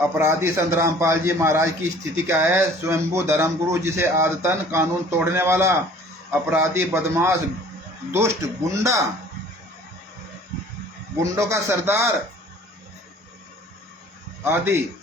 अपराधी संत रामपाल जी महाराज की स्थिति क्या है? स्वयंभू धर्मगुरु, जिसे आदतन कानून तोड़ने वाला, अपराधी, बदमाश, दुष्ट, गुंडों का सरदार आदि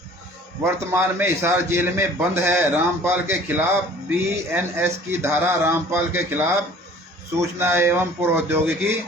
वर्तमान में हिसार जेल में बंद है। रामपाल के खिलाफ BNS की धारा। रामपाल के खिलाफ सूचना एवं प्रौद्योगिकी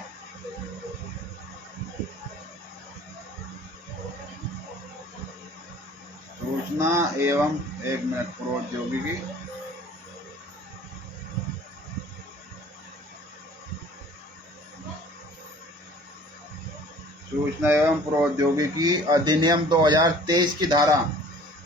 अधिनियम 2023 की धारा।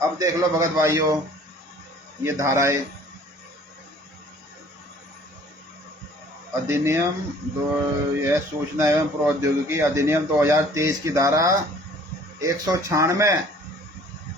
अब देख लो भगत भाइयों, ये धाराएं अधिनियम यह सूचना एवं प्रौद्योगिकी अधिनियम 2023 की धारा 196,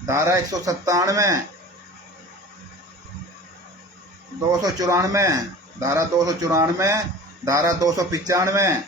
धारा 197, 294, धारा 294, धारा 295,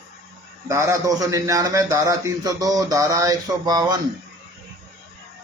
धारा 299, धारा 302, धारा 152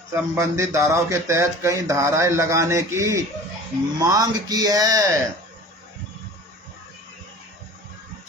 संबंधित धाराओं के तहत कई धाराएं लगाने की मांग की है।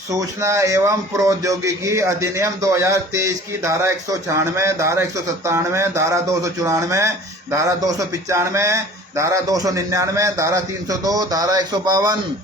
सूचना एवं प्रौद्योगिकी अधिनियम 2023 की धारा 196, धारा 197, धारा 294, धारा 295, धारा 299, धारा 302, धारा 152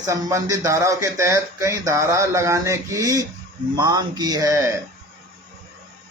संबंधित धाराओं के तहत कई धारा लगाने की मांग की है।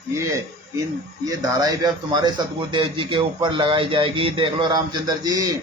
ये धाराएं भी अब तुम्हारे सतगुरुदेव जी के ऊपर लगाई जाएगी। देख लो रामचंद्र जी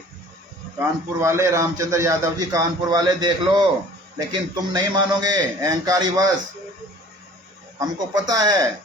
कानपुर वाले, रामचंद्र यादव जी कानपुर वाले, देख लो। लेकिन तुम नहीं मानोगे, अहंकारी बस, हमको पता है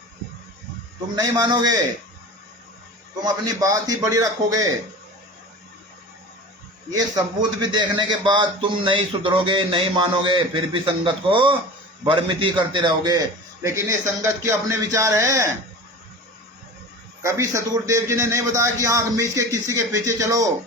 तुम नहीं मानोगे, तुम अपनी बात ही बड़ी रखोगे। ये सबूत भी देखने के बाद तुम नहीं सुधरोगे, नहीं मानोगे, फिर भी संगत को भ्रमित करते रहोगे। लेकिन ये संगत के अपने विचार है। कभी सतगुरुदेव जी ने नहीं बताया कि आंख मीच के किसी के पीछे चलो।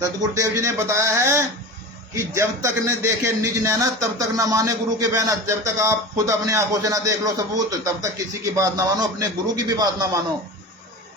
सतगुरुदेव जी ने बताया है कि जब तक न देखे निज नैना तब तक न माने गुरु के बहना। जब तक आप खुद अपनी आंखों से ना देख लो सबूत, तब तक किसी की बात ना मानो, अपने गुरु की भी बात ना मानो।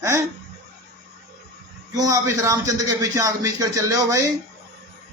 हैं? क्यों आप इस रामचंद्र के पीछे आंख मीच कर चल रहे हो भाई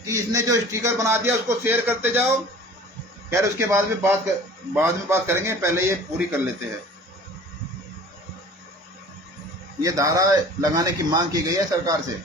कि इसने जो स्टिकर बना दिया उसको शेयर करते जाओ। खैर उसके बाद में बात करेंगे, पहले ये पूरी कर लेते हैं। ये धारा लगाने की मांग की गई है सरकार से।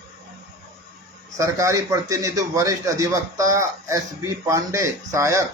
सरकारी प्रतिनिधि वरिष्ठ अधिवक्ता SB पांडे, सहायक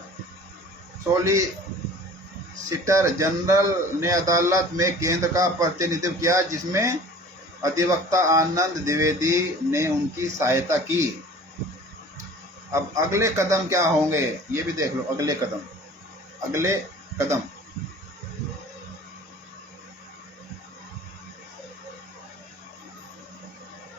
सोलिसिटर जनरल ने अदालत में केंद्र का प्रतिनिधित्व किया, जिसमें अधिवक्ता आनंद द्विवेदी ने उनकी सहायता की। अब अगले कदम क्या होंगे ये भी देख लो। अगले कदम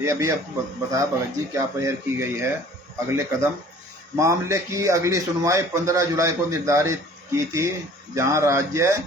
ये अभी अब बताया भगत जी क्या तैयार की गई है। अगले कदम, मामले की अगली सुनवाई 15 जुलाई को निर्धारित की थी, जहां राज्य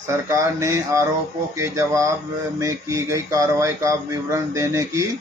सरकार ने आरोपों के जवाब में की गई कार्रवाई का विवरण देने की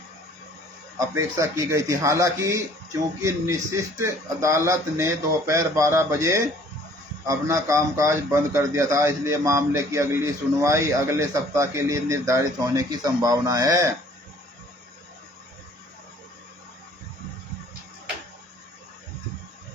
अपेक्षा की गई थी। हालांकि चूंकि विशिष्ट अदालत ने दोपहर 12 बजे अपना कामकाज बंद कर दिया था, इसलिए मामले की अगली सुनवाई अगले सप्ताह के लिए निर्धारित होने की संभावना है।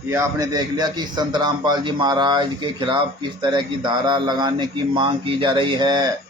ये आपने देख लिया कि संत रामपाल जी महाराज के खिलाफ किस तरह की धारा लगाने की मांग की जा रही है,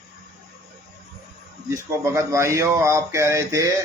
जिसको भगत भाइयों आप कह रहे थे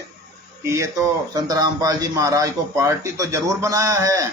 कि ये तो संत रामपाल जी महाराज को पार्टी तो जरूर बनाया है,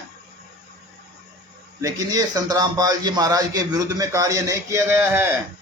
लेकिन ये संत रामपाल जी महाराज के विरुद्ध में कार्य नहीं किया गया है।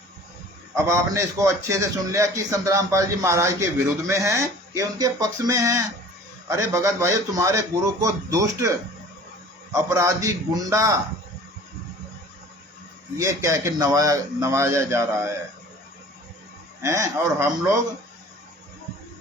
अब आपने इसको अच्छे से सुन लिया कि संत रामपाल जी महाराज के विरुद्ध में है कि उनके पक्ष में है। अरे भगत भाइयों, तुम्हारे गुरु को दुष्ट, अपराधी, गुंडा ये कह के नवाजा जा रहा है और हम लोग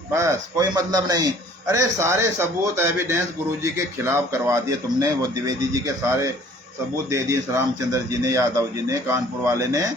बस कोई मतलब नहीं। अरे सारे सबूत एविडेंस गुरुजी के खिलाफ करवा दिए तुमने। वो द्विवेदी जी के सारे सबूत दे दिए, रामचंद्र जी ने, यादव जी ने, कानपुर वाले ने।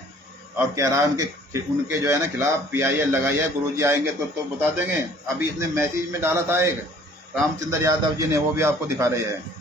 और कह रहा है उनके उनके जो है ना खिलाफ PIL लगाई है। गुरुजी आएंगे तो बता देंगे। अभी इसने मैसेज में डाला था एक, रामचंद्र यादव जी ने, वो भी आपको दिखा रहे हैं।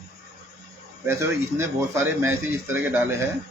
वैसे तो इसने बहुत सारे मैसेज इस तरह के डाले हैं।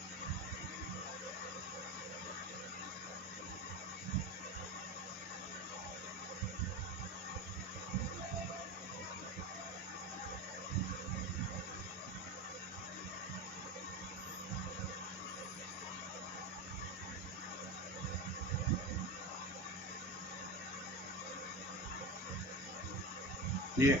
ये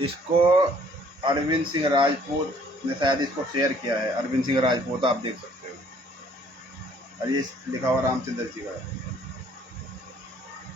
इसको अरविंद सिंह राजपूत ने शायद इसको शेयर किया है। अरविंद सिंह राजपूत आप देख सकते हो। और ये लिखा हुआ रामचंद्र जी का है।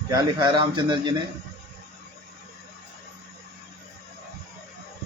क्या लिखा है रामचंद्र जी ने?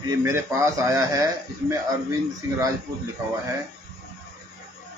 ये मेरे पास आया है, इसमें अरविंद सिंह राजपूत लिखा हुआ है।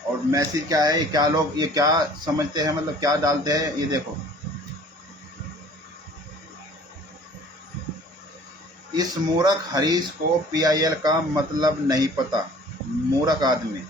और मैसेज क्या है, क्या लोग ये क्या समझते हैं, मतलब क्या डालते हैं, ये देखो। इस मूर्ख हरीश को PIL का मतलब नहीं पता। मूर्ख आदमी।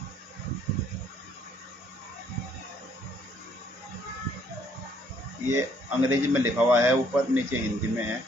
ये अंग्रेजी में लिखा हुआ है, ऊपर नीचे हिंदी में है।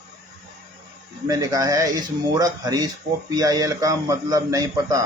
इसमें लिखा है, इस मूर्ख हरीश को PIL का मतलब नहीं पता।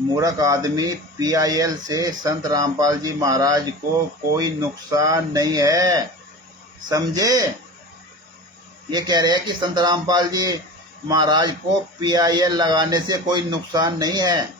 मूर्ख आदमी, PIL से संत रामपाल जी महाराज को कोई नुकसान नहीं है, समझे? ये कह रहे हैं कि संत रामपाल जी महाराज को PIL लगाने से कोई नुकसान नहीं है।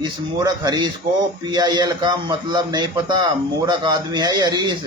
इस मूर्ख हरीश को PIL का मतलब नहीं पता। मूर्ख आदमी है ये हरीश।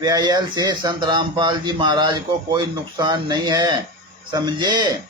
PIL से संत रामपाल जी महाराज को कोई नुकसान नहीं है, समझे?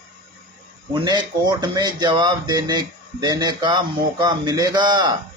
उन्हें कोर्ट में जवाब देने का मौका मिलेगा।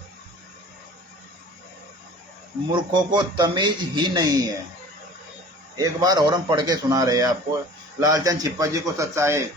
मूर्खों को तमीज ही नहीं है। एक बार और हम पढ़ के सुना रहे हैं आपको, लालचंद छिप्पा जी को सच्चाई।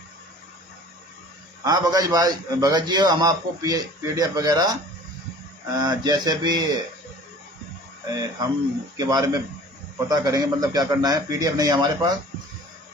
हाँ भगत जी, हम आपको PDF वगैरह जैसे भी हम के बारे में पता करेंगे, मतलब क्या करना है। PDF नहीं है हमारे पास,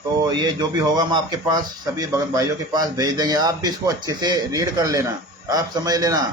तो ये जो भी होगा हम आपके पास सभी भगत भाइयों के पास भेज देंगे। आप भी इसको अच्छे से रीड कर लेना, आप समझ लेना,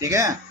ठीक है?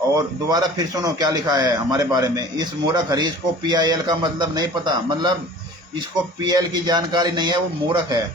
और दोबारा फिर सुनो क्या लिखा है हमारे बारे में। इस मूर्ख हरीश को PIL का मतलब नहीं पता, मतलब इसको PIL की जानकारी नहीं है, वो मूर्ख है।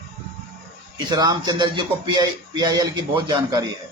इस रामचंद्र जी को PIL की बहुत जानकारी है।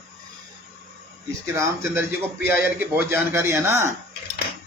इसके रामचंद्र जी को PIL की बहुत जानकारी है ना।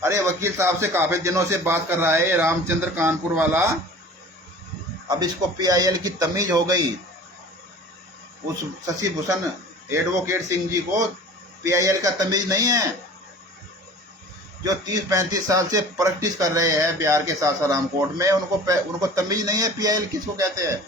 अरे वकील साहब से काफी दिनों से बात कर रहा है रामचंद्र कानपुर वाला। अब इसको PIL की तमीज हो गई। उस शशि भूषण एडवोकेट सिंह जी को PIL का तमीज नहीं है, जो 30-35 साल से प्रैक्टिस कर रहे हैं बिहार के सासाराम कोर्ट में। उनको तमीज नहीं है PIL किसको कहते हैं।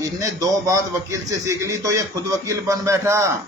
इनने 2 बात वकील से सीख ली तो ये खुद वकील बन बैठा।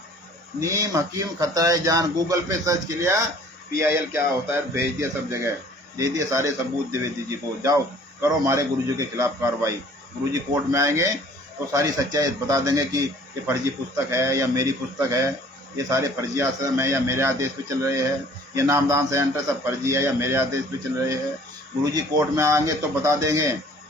नीम हकीम खतरा जान, गूगल पे सर्च किया PIL क्या होता है, भेज दिया सब जगह, दे दिए सारे सबूत द्विवेदी जी को। जाओ करो हमारे गुरुजी के खिलाफ कार्रवाई। गुरुजी कोर्ट में आएंगे तो सारी सच्चाई बता देंगे कि ये फर्जी पुस्तक है या मेरी पुस्तक है, ये सारे फर्जी आश्रम है या मेरे आदेश पे चल रहे हैं, ये नामदान सेंटर सब फर्जी है या मेरे आदेश पे चल रहे हैं। गुरुजी कोर्ट में आएंगे तो बता देंगे।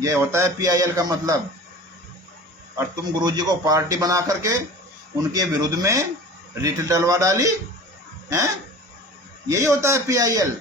ये होता है PIL का मतलब। और तुम गुरुजी को पार्टी बना करके उनके विरुद्ध में रिट डलवा डाली हैं, यही होता है PIL।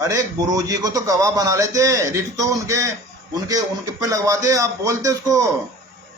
अरे गुरुजी को तो गवाह बना लेते, रिट तो उनके पे लगवाते। आप बोलते उसको,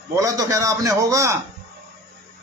बोला तो खैर आपने होगा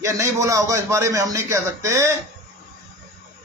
या नहीं बोला होगा इस बारे में हम नहीं कह सकते,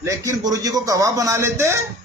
लेकिन गुरुजी को गवाह बना लेते हैं।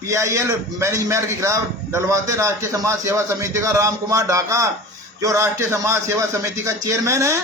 PIL मैनेजमेंट के खिलाफ डलवाते। राष्ट्रीय समाज सेवा समिति का राम कुमार ढाका, जो राष्ट्रीय समाज सेवा समिति का चेयरमैन है,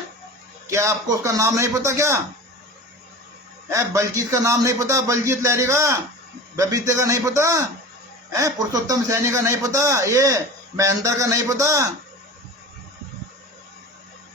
क्या आपको उसका नाम नहीं पता क्या? बलजीत का नाम नहीं पता? बलजीत लहरी का, बबीते का नहीं पता? है पुरुषोत्तम सैनी का नहीं पता, ये महेंद्र का नहीं पता।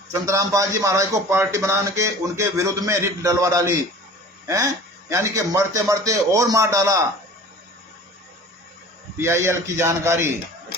संत रामपाल जी महाराज को पार्टी बना के उनके विरुद्ध में रिट डलवा डाली है, यानी कि मरते मरते और मार डाला। पीआईएल की जानकारी,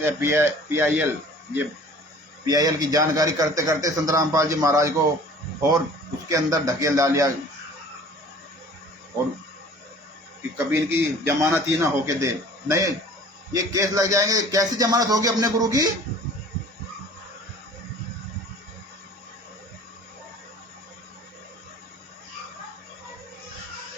पीआईएल ये पीआईएल की जानकारी करते करते संत रामपाल जी महाराज को और उसके अंदर ढकेल डालिया, और कि कभी इनकी जमानत ही ना होके दे। नहीं, ये केस लग जाएंगे। कैसी जमानत होगी अपने गुरु की?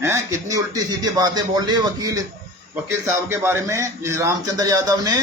हैं कितनी उल्टी सीधी बातें बोल रही है वकील साहब के बारे में, जिस रामचंद्र यादव ने।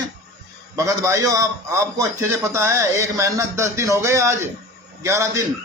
भगत भाइयों, आपको अच्छे से पता है, 1 महीना 10 दिन हो गए, आज 11 दिन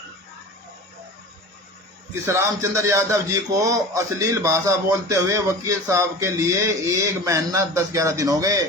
इस रामचंद्र यादव जी को अश्लील भाषा बोलते हुए वकील साहब के लिए 1 महीना 10-11 दिन हो गए।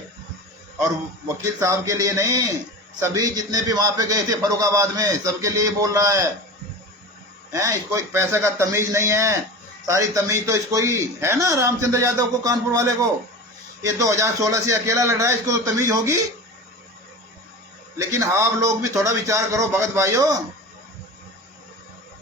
और वकील साहब के लिए नहीं, सभी जितने भी वहां पे गए थे फरुखाबाद में, सबके लिए बोल रहा है। इसको एक पैसे का तमीज नहीं है, सारी तमीज तो इसको ही है ना, रामचंद्र यादव को, कानपुर वाले को। ये 2016 से अकेला लड़ रहा है, इसको तो तमीज होगी। लेकिन आप लोग भी थोड़ा विचार करो भगत भाइयों।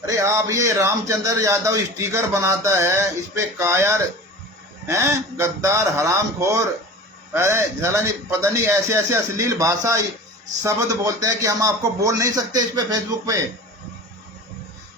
अरे आप ये रामचंद्र यादव स्टिकर बनाता है, इस पे कायर हैं, गद्दार, हरामखोर, अरे झला नहीं, पता नहीं ऐसे ऐसे अश्लील भाषा शब्द बोलते हैं कि हम आपको बोल नहीं सकते इस पे, फेसबुक पे।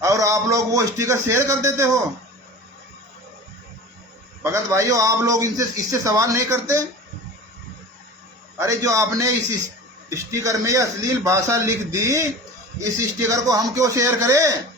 और आप लोग वो स्टिकर शेयर कर देते हो। भगत भाइयों, आप लोग इससे सवाल नहीं करते? अरे जो आपने इस स्टिकर में अश्लील भाषा लिख दी, इस स्टिकर को हम क्यों शेयर करें?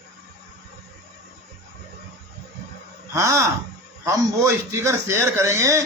हाँ, हम वो स्टिकर शेयर करेंगे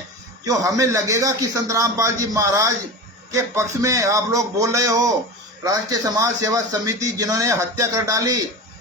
जो हमें लगेगा कि संत रामपाल जी महाराज के पक्ष में आप लोग बोल रहे हो। राष्ट्रीय समाज सेवा समिति जिन्होंने हत्या कर डाली,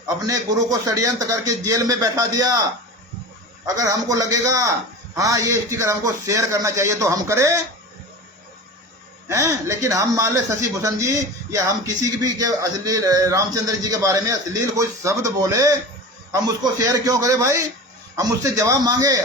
अपने गुरु को षड्यंत्र करके जेल में बैठा दिया, अगर हमको लगेगा हाँ ये स्टिकर हमको शेयर करना चाहिए तो हम करें हैं। लेकिन हम मान ले शशि भूषण जी या हम किसी की भी अश्लील रामचंद्र जी के बारे में अश्लील कोई शब्द बोले, हम उसको शेयर क्यों करें भाई? हम उससे जवाब मांगे,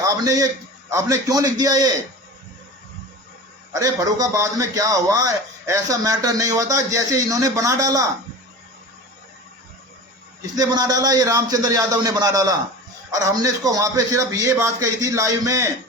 आपने क्यों लिख दिया ये? अरे फर्रुखाबाद में क्या हुआ, ऐसा मैटर नहीं हुआ था जैसे इन्होंने बना डाला। किसने बना डाला? ये रामचंद्र यादव ने बना डाला। और हमने इसको वहां पे सिर्फ ये बात कही थी लाइव में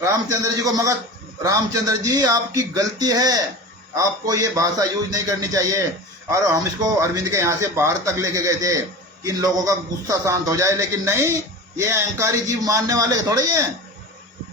रामचंद्र जी को, मगर रामचंद्र जी आपकी गलती है, आपको ये भाषा यूज नहीं करनी चाहिए। और हम इसको अरविंद के यहाँ से बाहर तक लेके गए थे कि इन लोगों का गुस्सा शांत हो जाए, लेकिन नहीं, ये अहंकारी जीव मानने वाले थोड़े ही हैं।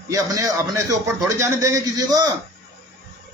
ये अपने से ऊपर थोड़ी जाने देंगे किसी को।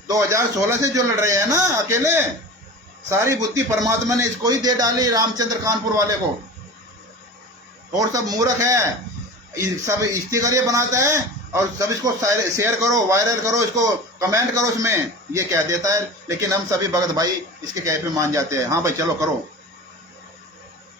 2016 से जो लड़ रहे हैं ना अकेले, सारी बुद्धि परमात्मा ने इसको ही दे डाली, रामचंद्र कानपुर वाले को। और सब मूर्ख है, सब स्टिकर ये बनाता है और सब इसको शेयर करो, वायरल करो, इसको कमेंट करो उसमें, ये कह देता है। लेकिन हम सभी भगत भाई इसके कह पे मान जाते हैं, हाँ भाई चलो करो।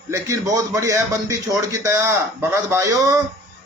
लेकिन बहुत बड़ी है बंदी छोड़ की दया, भगत भाइयों,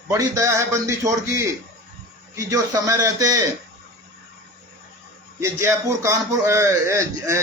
बड़ी दया है बंदी छोड़ की, कि जो समय रहते ये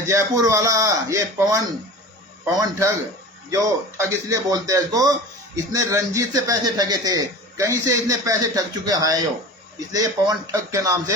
जयपुर वाला ये पवन ठग, जो ठग इसलिए बोलते हैं इसको, इसने रंजीत से पैसे ठगे थे, कहीं से इसने पैसे ठग चुके हैं यो, इसलिए ये पवन ठग के नाम से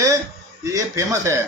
ये फेमस है।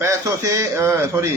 पैसों से सॉरी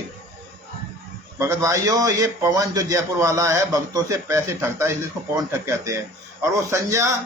भगत भाइयों, ये पवन जो जयपुर वाला है भक्तों से पैसे ठगता है, इसलिए इसको पवन ठग कहते हैं। और वो संजय,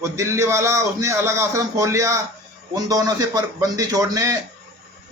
वो दिल्ली वाला, उसने अलग आश्रम खोल लिया, उन दोनों से बंदी छोड़ने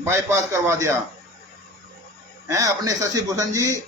बाईपास करवा दिया हैं अपने शशि भूषण जी।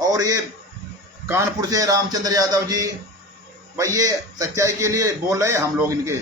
और ये कानपुर से रामचंद्र यादव जी, भाई ये सच्चाई के लिए बोल रहे हैं, हम लोग इनके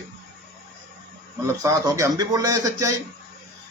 मतलब साथ होके हम भी बोल रहे हैं सच्चाई।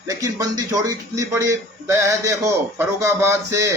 लेकिन बंदी छोड़ की कितनी बड़ी दया है, देखो फर्रुखाबाद से,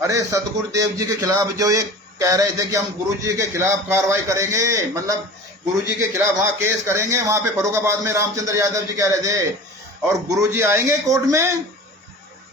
अरे सतगुरुदेव जी के खिलाफ जो ये कह रहे थे कि हम गुरु जी के खिलाफ कार्रवाई करेंगे, मतलब गुरु जी के खिलाफ वहाँ केस करेंगे, वहाँ पे फर्रुखाबाद में रामचंद्र यादव जी कह रहे थे, और गुरु जी आएंगे कोर्ट में,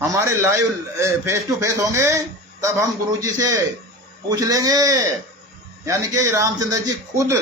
हमारे लाइव फेस टू फेस होंगे, तब हम गुरु जी से पूछ लेंगे। यानी कि रामचंद्र जी खुद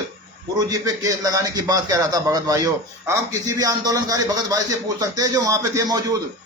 गुरु जी पे केस लगाने की बात कह रहा था। भगत भाइयों, आप किसी भी आंदोलनकारी भगत भाई से पूछ सकते हैं जो वहां पे थे मौजूद।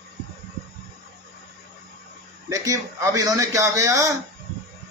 लेकिन अब इन्होंने क्या किया,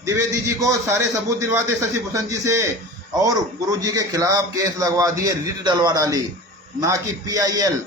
द्विवेदी जी को सारे सबूत दिलवाते शशि भूषण जी से, और गुरुजी के खिलाफ केस लगवा दिए, रिट डलवा डाली, ना कि PIL।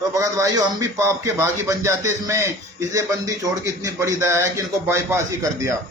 तो भगत भाइयों, हम भी पाप के भागी बन जाते इसमें। इसलिए बंदी छोड़ के इतनी बड़ी दया है कि इनको बाईपास ही कर दिया।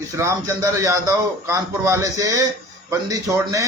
इस रामचंद्र यादव कानपुर वाले से बंदी छोड़ ने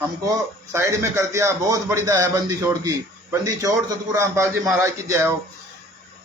हमको साइड में कर दिया। बहुत बड़ी दया है बंदी छोड़ की। बंदी छोड़ सतगुरु रामपाल जी महाराज की जय हो।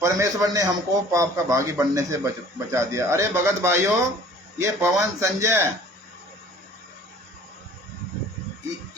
परमेश्वर ने हमको पाप का भागी बनने से बचा दिया। अरे भगत भाइयों, ये पवन संजय,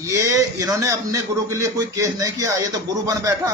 ये इन्होंने अपने गुरु के लिए कोई केस नहीं किया। ये तो गुरु बन बैठा,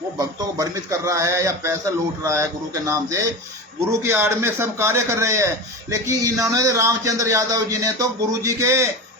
वो भक्तों को भ्रमित कर रहा है या पैसा लूट रहा है गुरु के नाम से। गुरु की आड़ में सब कार्य कर रहे हैं, लेकिन इन्होंने रामचंद्र यादव जी ने तो गुरु जी के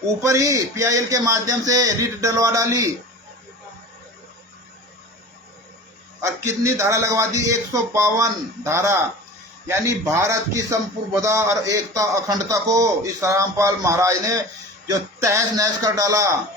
ऊपर ही PIL के माध्यम से रिट डलवा डाली और कितनी धारा लगवा दी, 152 धारा। यानी भारत की संप्रभुता और एकता अखंडता को इस रामपाल महाराज ने जो तहस नहस कर डाला।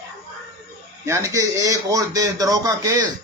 यानी कि एक और देशद्रोह का केस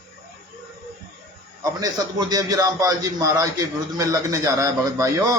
अपने सतगुरुदेव जी रामपाल जी महाराज के विरुद्ध में लगने जा रहा है भगत भाइयों।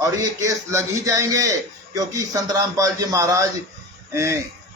और ये केस लग ही जाएंगे, क्योंकि संत रामपाल जी महाराज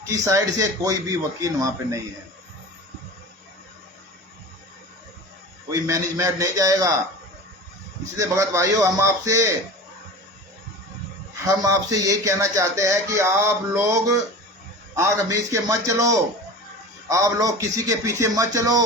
की साइड से कोई भी वकील वहां पे नहीं है, कोई मैनेजमेंट नहीं जाएगा। इसलिए भगत भाइयों, हम आपसे ये कहना चाहते हैं कि आप लोग आंख मीच के मत चलो, आप लोग किसी के पीछे मत चलो।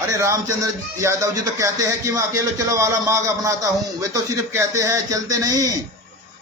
अरे रामचंद्र यादव जी तो कहते हैं कि मैं अकेले चलो वाला मार्ग अपनाता हूं। वे तो सिर्फ कहते हैं, चलते नहीं,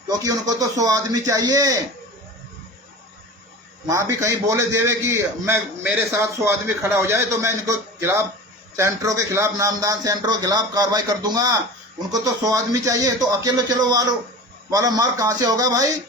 क्योंकि उनको तो 100 आदमी चाहिए। वहां भी कहीं बोले देवे कि मेरे साथ 100 आदमी खड़ा हो जाए तो मैं इनको खिलाफ, सेंटरों के खिलाफ, नामदान सेंटरों के खिलाफ कार्रवाई कर दूंगा। उनको तो 100 आदमी चाहिए, तो अकेले चलो वाला मार्ग कहां से होगा भाई।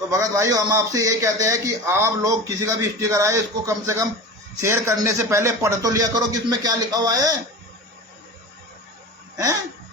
तो भगत भाइयों, हम आपसे ये कहते हैं कि आप लोग किसी का भी स्टिकर आए, इसको कम से कम शेयर करने से पहले पढ़ तो लिया करो कि इसमें क्या लिखा हुआ है।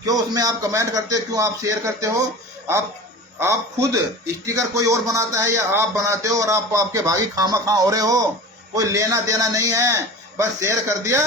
क्यों उसमें आप कमेंट करते हो, क्यों आप शेयर करते हो? आप खुद स्टिकर कोई और बनाता है या आप बनाते हो और आप आपके भागी खामा हो रहे हो। कोई लेना देना नहीं है, बस शेयर कर दिया,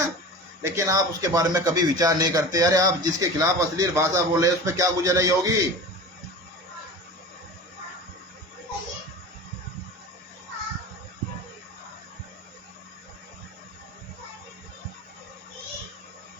लेकिन आप उसके बारे में कभी विचार नहीं करते। अरे आप जिसके खिलाफ अश्लील भाषा बोले उस पर क्या गुजर रही होगी।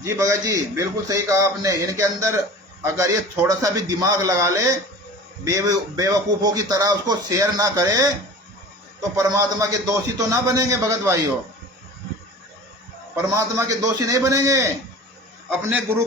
जी भगत जी, बिल्कुल सही कहा आपने। इनके अंदर अगर ये थोड़ा सा भी दिमाग लगा ले, बेवकूफों की तरह उसको शेयर ना करे, तो परमात्मा के दोषी तो ना बनेंगे भगत भाइयों। परमात्मा के दोषी नहीं बनेंगे। अपने गुरु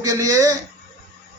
के लिए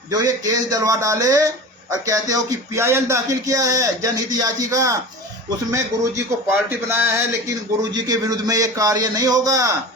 जो ये केस डलवा डाले और कहते हो कि PIL दाखिल किया है जनहित याचिका, उसमें गुरुजी को पार्टी बनाया है, लेकिन गुरुजी के विरुद्ध में ये कार्य नहीं होगा।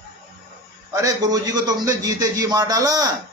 अरे गुरुजी को तुमने जीते जी मार डाला।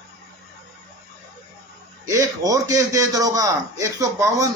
एक और केस दे दरोगा 152,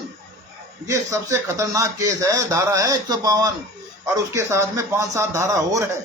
ये सबसे खतरनाक केस है, धारा है 152, और उसके साथ में 5-7 धारा और है।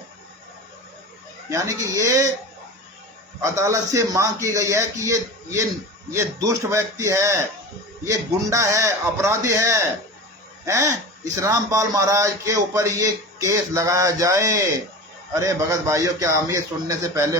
यानी कि ये अदालत से मांग की गई है कि ये दुष्ट व्यक्ति है, ये गुंडा है, अपराधी है, इस रामपाल महाराज के ऊपर ये केस लगाया जाए। अरे भगत भाइयों, क्या हम ये सुनने से पहले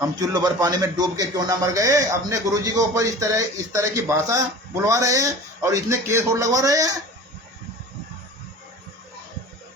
हम चुल्लू भर पानी में डूब के क्यों ना मर गए। अपने गुरुजी के ऊपर इस तरह की भाषा बुलवा रहे हैं और इतने केस और लगवा रहे हैं।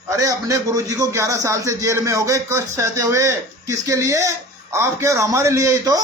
अरे अपने गुरुजी को 11 साल से जेल में हो गए कष्ट सहते हुए, किसके लिए? आपके और हमारे लिए ही तो।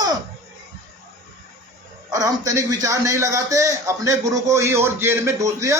और हम तनिक विचार नहीं लगाते, अपने गुरु को ही और जेल में डूब दिया।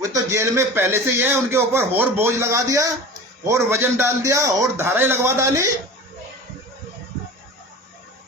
वो तो जेल में पहले से ही है, उनके ऊपर और बोझ लगा दिया और वजन डाल दिया और धाराएं लगवा डाली,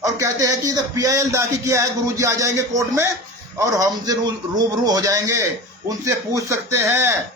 और कहते हैं कि तो PIL दाखिल किया है, गुरुजी आ जाएंगे कोर्ट में और हमसे रूबरू हो जाएंगे, उनसे पूछ सकते हैं।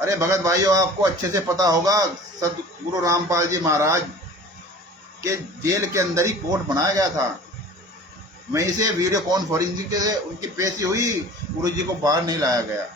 अरे भगत भाइयों, आपको अच्छे से पता होगा सतगुरु रामपाल जी महाराज के जेल के अंदर ही कोर्ट बनाया गया था। वहीं से वीडियो कॉन्फ्रेंसिंग से उनकी पेशी हुई, गुरुजी को बाहर नहीं लाया गया।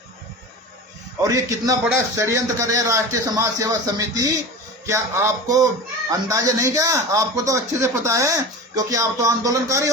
और ये कितना बड़ा षड्यंत्र कर रहे हैं राष्ट्रीय समाज सेवा समिति, क्या आपको अंदाजा नहीं? क्या आपको तो अच्छे से पता है, क्योंकि आप तो आंदोलनकारी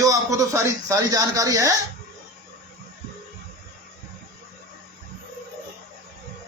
हो, आपको तो सारी जानकारी है।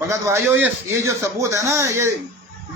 भगत भाइयों, ये जो सबूत है ना, ये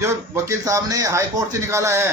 जो वकील साहब ने हाई कोर्ट से निकाला है,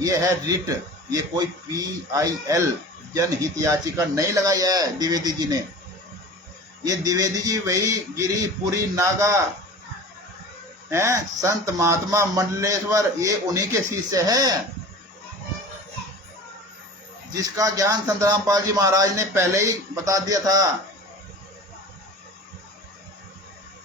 ये है रिट। ये कोई PIL जनहित याचिका नहीं लगाई है द्विवेदी जी ने। ये द्विवेदी जी वही गिरी पुरी नागा हैं, संत महात्मा मंडलेश्वर, ये उन्हीं के शिष्य है, जिसका ज्ञान संत रामपाल जी महाराज ने पहले ही बता दिया था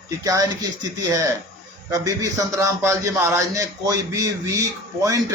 कि क्या इनकी स्थिति है। कभी भी संत रामपाल जी महाराज ने कोई भी वीक पॉइंट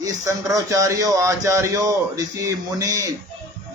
इस शंकराचार्यों, आचार्यों, ऋषि मुनि,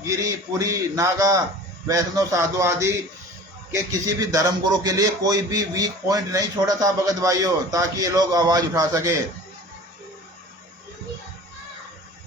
गिरी पुरी नागा, वैष्णव साधु आदि के किसी भी धर्म गुरु के लिए कोई भी वीक पॉइंट नहीं छोड़ा था भगत भाइयों, ताकि ये लोग आवाज उठा सके,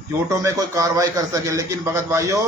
झूठों में कोई कार्रवाई कर सके। लेकिन भगत भाइयों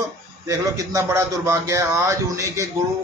देख लो कितना बड़ा दुर्भाग्य है, आज उन्हीं के गुरु,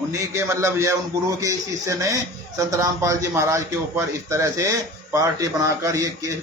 उन्हीं के मतलब यह उन गुरुओं के शिष्य ने संत रामपाल जी महाराज के ऊपर इस तरह से पार्टी बनाकर ये केस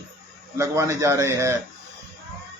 लगवाने जा रहे हैं।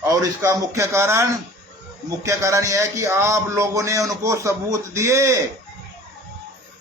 और इसका मुख्य कारण यह है कि आप लोगों ने उनको सबूत दिए,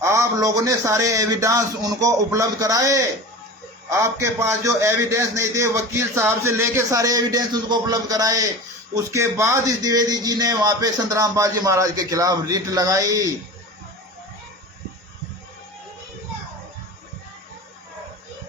आप लोगों ने सारे एविडेंस उनको उपलब्ध कराए। आपके पास जो एविडेंस नहीं थे, वकील साहब से लेके सारे एविडेंस उनको उपलब्ध कराए। उसके बाद इस द्विवेदी जी ने वहां पे संत रामपाल जी महाराज के खिलाफ रिट लगाई।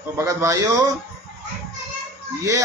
तो भगत भाइयों, ये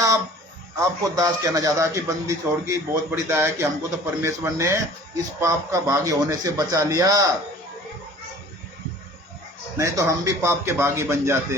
आपको दास कहना चाहता है कि बंदी छोड़ की बहुत बड़ी दया है कि हमको तो परमेश्वर ने इस पाप का भागी होने से बचा लिया, नहीं तो हम भी पाप के भागी बन जाते।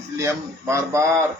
इसलिए हम बार बार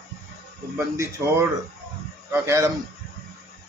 तो बंदी छोड़ का, खैर हम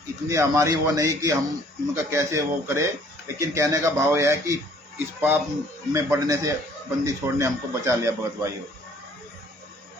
इतनी हमारी वो नहीं कि हम उनका कैसे वो करें, लेकिन कहने का भाव यह है कि इस पाप में बढ़ने से बंदी छोड़ ने हमको बचा लिया भगत भाइयों।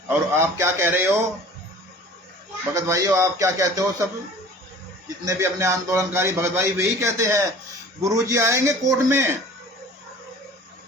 और आप क्या कह रहे हो भगत भाइयों, आप क्या कहते हो? सब जितने भी अपने आंदोलनकारी भगत भाई वही कहते हैं, गुरुजी आएंगे कोर्ट में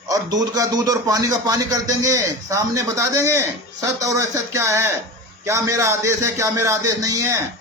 और दूध का दूध और पानी का पानी कर देंगे, सामने बता देंगे सत्य और असत्य क्या है, क्या मेरा आदेश है, क्या मेरा आदेश नहीं है,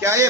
क्या ये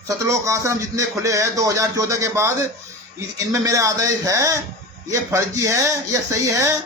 सतलोक आश्रम जितने खुले हैं 2014 के बाद इनमें मेरा आदेश है, ये फर्जी है, ये सही है,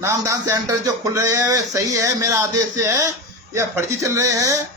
नामदान सेंटर जो खुल रहे हैं वे सही है, मेरा आदेश से है, या फर्जी चल रहे हैं,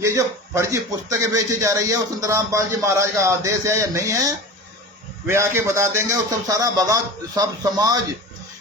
ये जो फर्जी पुस्तकें बेची जा रही है वो संत रामपाल जी महाराज का आदेश है या नहीं है, वे आके बता देंगे। और सब सारा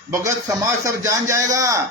भगत समाज सब जान जाएगा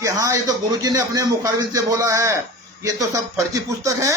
कि हाँ ये तो गुरुजी ने अपने मुखारबिन से बोला है, ये तो सब फर्जी पुस्तक है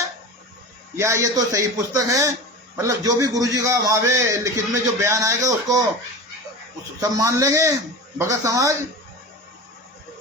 या ये तो सही पुस्तक है। मतलब जो भी गुरुजी का वहाँ पे लिखित में जो बयान आएगा उसको सब मान लेंगे भगत समाज।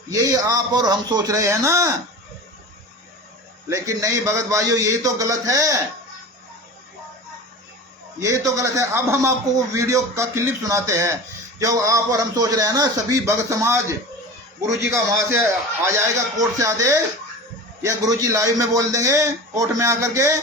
यही आप और हम सोच रहे हैं ना, लेकिन नहीं भगत भाइयों, यही तो गलत है, यही तो गलत है। अब हम आपको वो वीडियो का क्लिप सुनाते हैं जो आप और हम सोच रहे हैं ना, सभी भगत समाज गुरुजी का वहां से आ जाएगा कोर्ट से आदेश, या गुरुजी लाइव में बोल देंगे कोर्ट में आकर के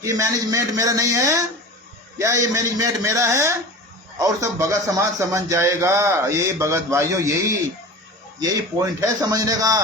कि मैनेजमेंट मेरा नहीं है या ये मैनेजमेंट मेरा है, और सब भगत समाज समझ जाएगा। यही भगत भाइयों, यही पॉइंट है समझने का।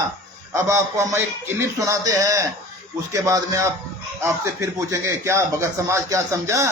अब आपको हम एक क्लिप सुनाते हैं, उसके बाद में आपसे फिर पूछेंगे क्या भगत समाज क्या समझा।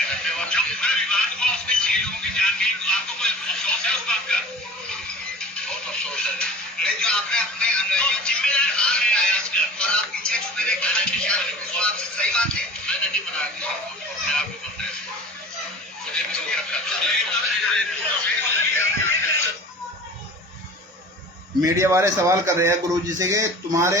मीडिया वाले सवाल कर रहे हैं गुरुजी से कि तुम्हारे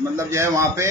मतलब जो है वहां पे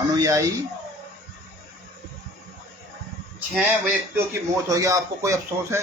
अनुयायी 6 व्यक्तियों की मौत हो गई, आपको कोई अफसोस है?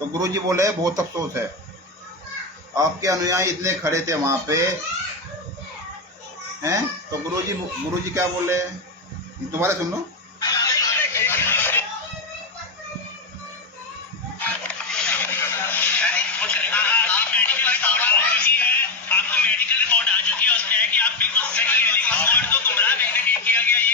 तो गुरुजी बोले बहुत अफसोस है। आपके अनुयायी इतने खड़े थे वहां पे हैं, तो गुरुजी क्या बोले? दोबारा सुन लो।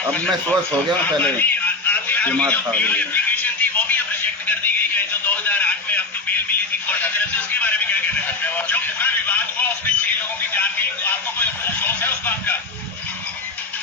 अब मैं स्वस्थ हो गया हूँ, पहले बीमार था। वो भी अब रिजेक्ट कर दी गई है, जो 2008 में आपको बेल मिली थी कोर्ट की तरफ से, उसके बारे में क्या कहना है? जो पूरा विवाद हुआ उसमें 6 लोगों की जान गई, तो आपको कोई अफसोस है उस बात का?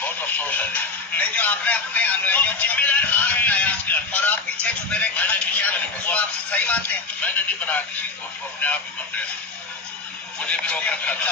बहुत अफसोस है। नहीं, जो आपने अपने अनुयायियों को जिम्मेदार बनाया और आप पीछे छुपे रहे, वो आप सही मानते हैं? मैंने नहीं बनाया किसी को, अपने आप ही बनते हैं। मुझे भी रोक रखा था।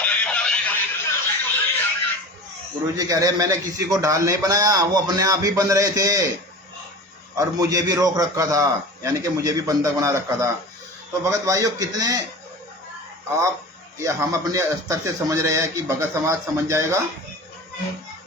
गुरुजी कह रहे हैं मैंने किसी को ढाल नहीं बनाया, वो अपने आप ही बन रहे थे और मुझे भी रोक रखा था, यानी कि मुझे भी बंधक बना रखा था। तो भगत भाइयों, कितने आप या हम अपने स्तर से समझ रहे हैं कि भगत समाज समझ जाएगा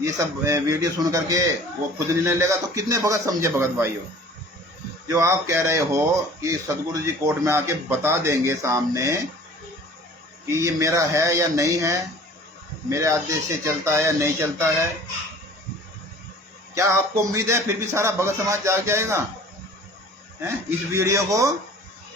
ये सब वीडियो सुन करके, वो खुद निर्णय लेगा, तो कितने भगत समझे भगत भाइयों? जो आप कह रहे हो कि सदगुरु जी कोर्ट में आके बता देंगे सामने कि ये मेरा है या नहीं है, मेरे आदेश से चलता है या नहीं चलता है, क्या आपको उम्मीद है फिर भी सारा भगत समाज जाग जाएगा? हैं? इस वीडियो को,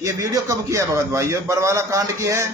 ये वीडियो कब की है भगत भाई? बरवाला कांड की है।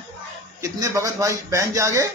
कितने भगत भाई बहन जागे?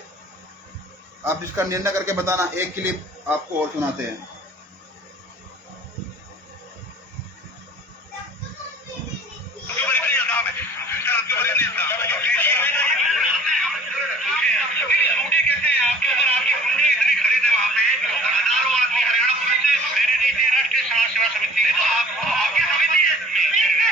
आप इसका निर्णय करके बताना। एक क्लिप आपको और सुनाते हैं।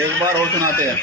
एक बार और सुनाते हैं।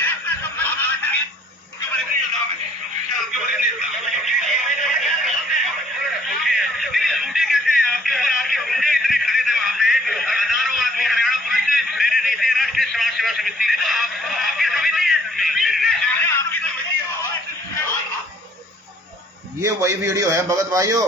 ये वही वीडियो है भगत भाइयों,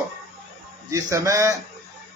जिस समय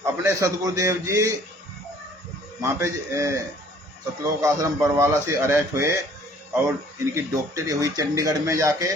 अपने सतगुरुदेव जी वहाँ पे सतलोक आश्रम बरवाला से अरेस्ट हुए और इनकी डॉक्टरी हुई चंडीगढ़ में जाके।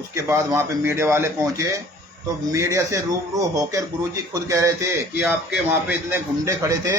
उसके बाद वहाँ पे मीडिया वाले पहुँचे, तो मीडिया से रूबरू होकर गुरुजी खुद कह रहे थे कि आपके वहाँ पे इतने गुंडे खड़े थे,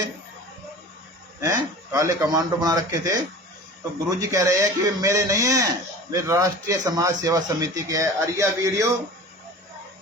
हैं, काले कमांडो बना रखे थे। तो गुरुजी कह रहे हैं कि वे मेरे नहीं हैं, वे राष्ट्रीय समाज सेवा समिति के है। अरिया वीडियो,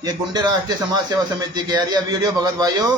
ये गुंडे राष्ट्रीय समाज सेवा समिति के अरिया वीडियो भगत भाइयों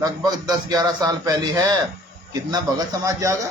लगभग 10-11 साल पहले है। कितना भगत समाज जागा?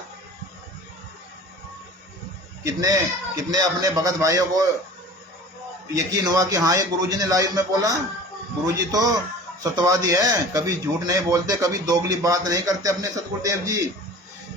कितने अपने भगत भाइयों को यकीन हुआ कि हाँ ये गुरुजी ने लाइव में बोला। गुरुजी तो सत्यवादी है, कभी झूठ नहीं बोलते, कभी दोगली बात नहीं करते अपने सतगुरुदेव जी।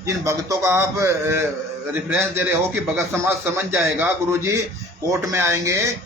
जिन भक्तों का आप रेफरेंस दे रहे हो कि भगत समाज समझ जाएगा, गुरुजी कोर्ट में आएंगे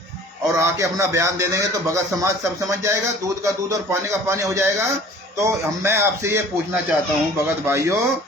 और आके अपना बयान दे देंगे तो भगत समाज सब समझ जाएगा, दूध का दूध और पानी का पानी हो जाएगा। तो मैं आपसे ये पूछना चाहता हूँ भगत भाइयों,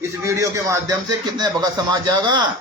इस वीडियो के माध्यम से कितने भगत समाज जागा?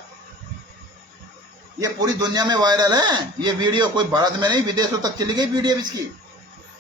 ये पूरी दुनिया में वायरल है ये वीडियो, कोई भारत में नहीं विदेशों तक चली गई वीडियो इसकी।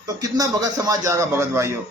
तो कितना भगत समाज जागा भगत भाइयों?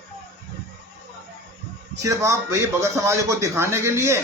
सिर्फ आप ये भगत समाज को दिखाने के लिए,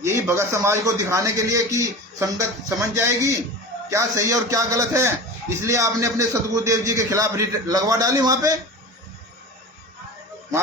यही भगत समाज को दिखाने के लिए कि संगत समझ जाएगी क्या सही और क्या गलत है, इसलिए आपने अपने सतगुरुदेव जी के खिलाफ रिट लगवा डाली। वहां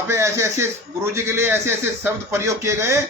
पे ऐसे ऐसे गुरुजी के लिए ऐसे ऐसे शब्द प्रयोग किए गए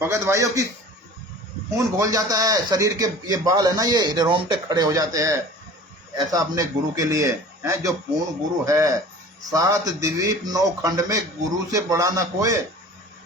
भगत भाइयों की खून घोल जाता है, शरीर के ये बाल है ना, ये रोमटे खड़े हो जाते हैं। ऐसा अपने गुरु के लिए है जो पूर्ण गुरु है। 7 द्वीप 9 खंड में गुरु से बड़ा ना कोई,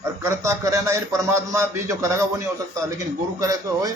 और करता करे ना, ये परमात्मा भी जो करेगा वो नहीं हो सकता, लेकिन गुरु करे तो होए।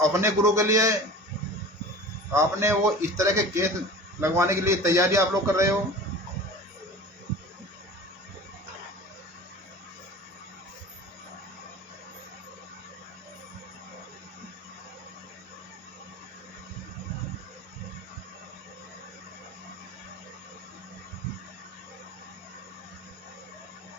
अपने गुरु के लिए आपने वो इस तरह के केस लगवाने के लिए तैयारी आप लोग कर रहे हो।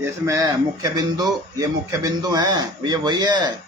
इसमें मुख्य बिंदु, ये मुख्य बिंदु हैं, ये वही है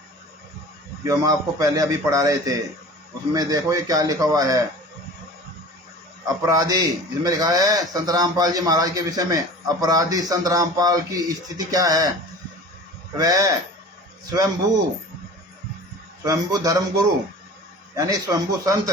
जो हम आपको पहले अभी पढ़ा रहे थे। उसमें देखो ये क्या लिखा हुआ है, अपराधी, इसमें लिखा है संत रामपाल जी महाराज के विषय में, अपराधी संत रामपाल की स्थिति क्या है? वह स्वयंभू स्वयंभू धर्मगुरु यानी स्वयंभू संत,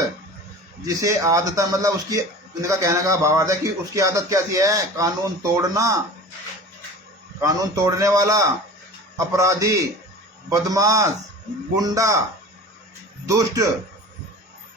जिसे आदत मतलब उसकी, इनका कहने का भावार्थ है कि उसकी आदत कैसी है? कानून तोड़ना, कानून तोड़ने वाला, अपराधी, बदमाश, गुंडा, दुष्ट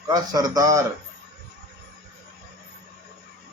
का सरदार।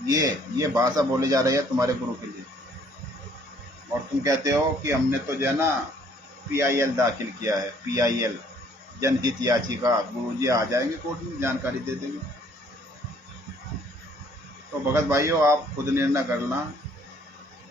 ये भाषा बोली जा रही है तुम्हारे गुरु के लिए, और तुम कहते हो कि हमने तो जो है ना PIL दाखिल किया है, PIL जनहित याचिका। गुरुजी आ जाएंगे कोर्ट में, जानकारी दे देंगे। तो भगत भाइयों, आप खुद निर्णय करना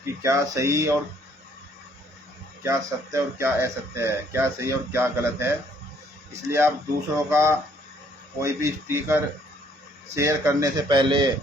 कि क्या सही और क्या सत्य और क्या असत्य है, क्या सही और क्या गलत है। इसलिए आप दूसरों का कोई भी स्पीकर शेयर करने से पहले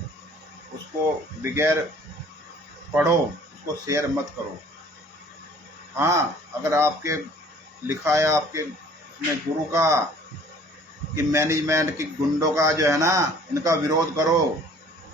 उसको बगैर पढ़ो उसको शेयर मत करो। हाँ, अगर आपके लिखा है आपके में गुरु का कि मैनेजमेंट की गुंडों का जो है ना, इनका विरोध करो,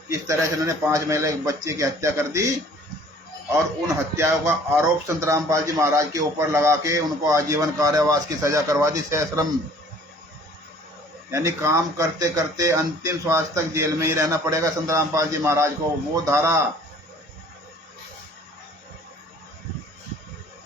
किस तरह से इन्होंने 5 महीने के बच्चे की हत्या कर दी, और उन हत्याओं का आरोप संत रामपाल जी महाराज के ऊपर लगा के उनको आजीवन कारावास की सजा करवा दी, सश्रम, यानी काम करते करते अंतिम श्वास तक जेल में ही रहना पड़ेगा संत रामपाल जी महाराज को।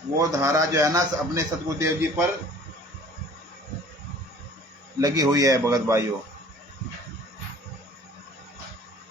वो धारा जो है ना अपने सतगुरुदेव जी पर लगी हुई है भगत भाइयों।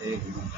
एक मिनट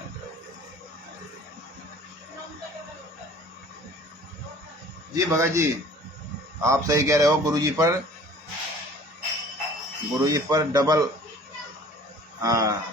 जी, भगत जी आप सही कह रहे हो। गुरुजी पर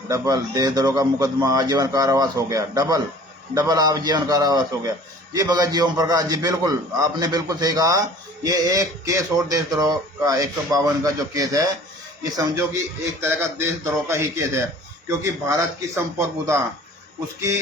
डबल देशद्रोह का मुकदमा, आजीवन कारावास हो गया, डबल आजीवन कारावास हो गया। जी भगत जी, ओम प्रकाश जी, बिल्कुल आपने बिल्कुल सही कहा। ये एक केस और देशद्रोह का 152 का जो केस है, ये समझो कि एक तरह का देशद्रोह का ही केस है, क्योंकि भारत की संप्रभुता, उसकी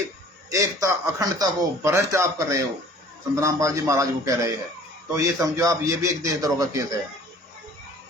एकता, अखंडता को भ्रष्ट आप कर रहे हो, संत रामपाल जी महाराज को कह रहे हैं। तो ये समझो आप, ये भी एक देशद्रोह का केस है।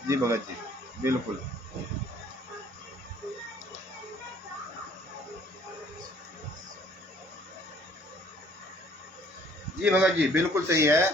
जी भगत जी, बिल्कुल। जी भगत जी, बिल्कुल सही है।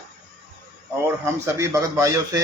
और हम सभी भगत भाइयों से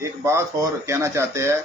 एक बात और कहना चाहते हैं।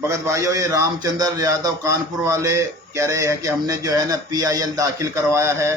भगत भाइयों, ये रामचंद्र यादव कानपुर वाले कह रहे हैं कि हमने जो है ना PIL दाखिल करवाया है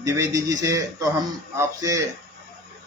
द्विवेदी जी से। तो हम आपसे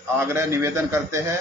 आग्रह निवेदन करते हैं,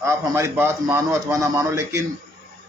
आप हमारी बात मानो अथवा ना मानो, लेकिन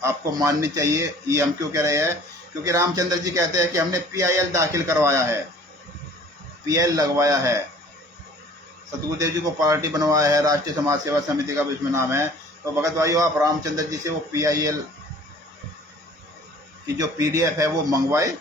आपको माननी चाहिए। ये हम क्यों कह रहे हैं? क्योंकि रामचंद्र जी कहते हैं कि हमने PIL दाखिल करवाया है, PIL लगवाया है, सतगुरुदेव जी को पार्टी बनवाया है, राष्ट्रीय समाज सेवा समिति का भी उसमें नाम है। तो भगत भाइयों, आप रामचंद्र जी से वो PIL की जो PDF है वो मंगवाए,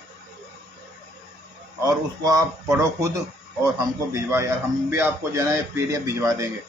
और उसको आप पढ़ो खुद और हमको भिजवाए, और हम भी आपको जो है ना PDF भिजवा देंगे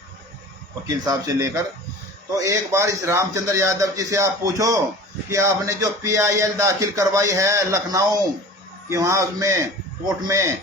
वकील साहब से लेकर। तो एक बार इस रामचंद्र यादव जी से आप पूछो कि आपने जो PIL दाखिल करवाई है लखनऊ कि वहाँ उसमें कोर्ट में,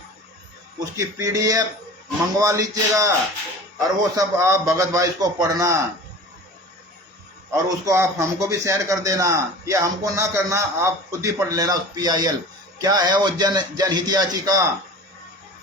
उसकी PDF मंगवा लीजिएगा, और वो सब आप भगत भाई इसको पढ़ना, और उसको आप हमको भी सेंड कर देना, या हमको ना करना, आप खुद ही पढ़ लेना उस PIL क्या है वो जनहित याचिका।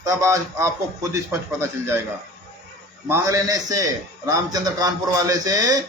तब आज आपको खुद स्पष्ट पता चल जाएगा। मांग लेने से रामचंद्र कानपुर वाले से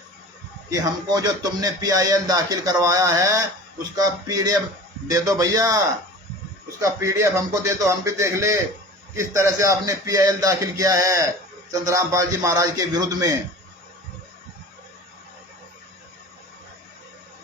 कि हमको जो तुमने PIL दाखिल करवाया है उसका PDF दे दो भैया, उसका PDF हमको दे दो, हम भी देख ले किस तरह से आपने PIL दाखिल किया है संत रामपाल जी महाराज के विरुद्ध में।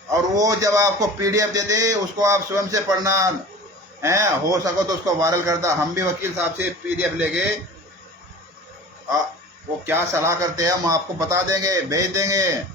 और वो जब आपको PDF दे दे, उसको आप स्वयं से पढ़ना है, हो सको तो उसको वायरल करता। हम भी वकील साहब से PDF लेके वो क्या सलाह करते हैं हम आपको बता देंगे, भेज देंगे।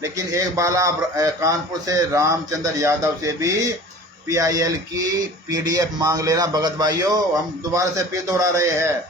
लेकिन एक बार आप कानपुर से रामचंद्र यादव से भी PIL की PDF मांग लेना भगत भाइयों। हम दोबारा से फिर दोहरा रहे हैं,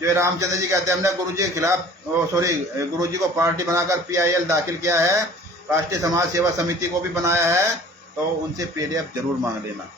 जो रामचंद्र जी कहते हैं हमने गुरुजी के खिलाफ, गुरुजी को पार्टी बनाकर PIL दाखिल किया है, राष्ट्रीय समाज सेवा समिति को भी बनाया है, तो उनसे PDF जरूर मांग लेना।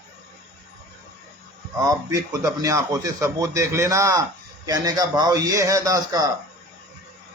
आप भी खुद अपनी आंखों से सबूत देख लेना। कहने का भाव ये है दास का,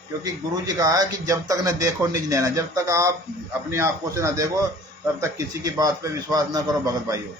क्योंकि गुरुजी कहा है कि जब तक न देखो निज नैना, जब तक आप अपनी आंखों से न देखो तब तक किसी की बात पे विश्वास न करो भगत भाइयों।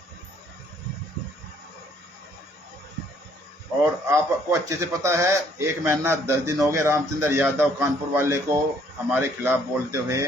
और आपको अच्छे से पता है 1 महीना 10 दिन हो गए रामचंद्र यादव कानपुर वाले को हमारे खिलाफ बोलते हुए,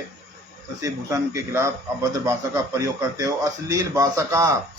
शशि भूषण के खिलाफ अभद्र भाषा का प्रयोग करते हो, अश्लील भाषा का,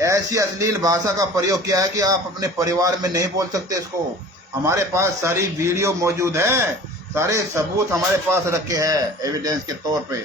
ऐसी अश्लील भाषा का प्रयोग किया है कि आप अपने परिवार में नहीं बोल सकते इसको। हमारे पास सारी वीडियो मौजूद है, सारे सबूत हमारे पास रखे हैं एविडेंस के तौर पे,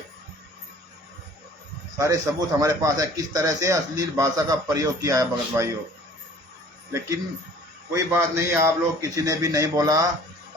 सारे सबूत हमारे पास है किस तरह से अश्लील भाषा का प्रयोग किया है भगत भाइयों। लेकिन कोई बात नहीं, आप लोग किसी ने भी नहीं बोला,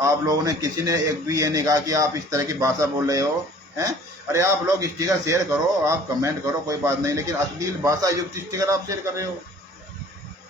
आप लोगों ने किसी ने एक भी ये नहीं कहा कि आप इस तरह की भाषा बोल रहे हो हैं। अरे आप लोग स्टिकर शेयर करो, आप कमेंट करो, कोई बात नहीं, लेकिन अश्लील भाषा युक्त स्टिकर आप शेयर कर रहे हो,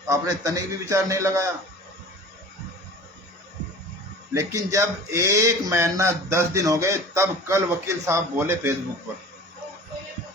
आपने तनिक भी विचार नहीं लगाया। लेकिन जब 1 महीना 10 दिन हो गए तब कल वकील साहब बोले फेसबुक पर,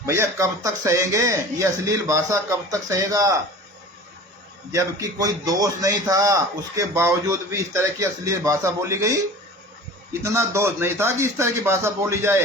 भैया कब तक सहेंगे ये अश्लील भाषा, कब तक सहेगा? जबकि कोई दोष नहीं था, उसके बावजूद भी इस तरह की अश्लील भाषा बोली गई। इतना दोष नहीं था कि इस तरह की भाषा बोली जाए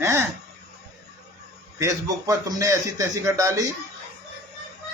हैं। फेसबुक पर तुमने ऐसी तैसी कर डाली।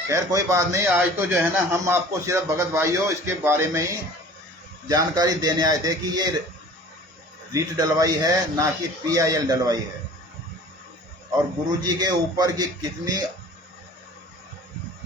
खैर कोई बात नहीं, आज तो जो है ना हम आपको सिर्फ भगत भाइयों इसके बारे में ही जानकारी देने आए थे कि ये रीट डलवाई है ना कि PIL डलवाई है, और गुरुजी के ऊपर की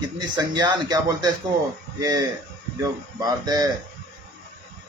कितनी संज्ञान क्या बोलते हैं इसको, ये जो भारतीय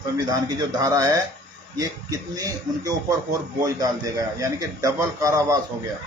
संविधान की जो धारा है ये कितनी उनके ऊपर और बोझ डाल देगा, यानी कि डबल कारावास हो गया।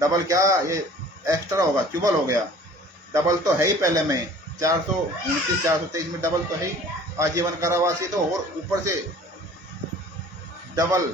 डबल क्या, ये एक्स्ट्रा होगा, चुबल हो गया। डबल तो है ही पहले में 429 423 में डबल तो है ही, आजीवन कारावास ही तो, और ऊपर से डबल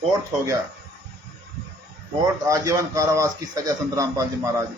फोर्थ हो गया, फोर्थ आजीवन कारावास की सजा संत रामपाल जी महाराज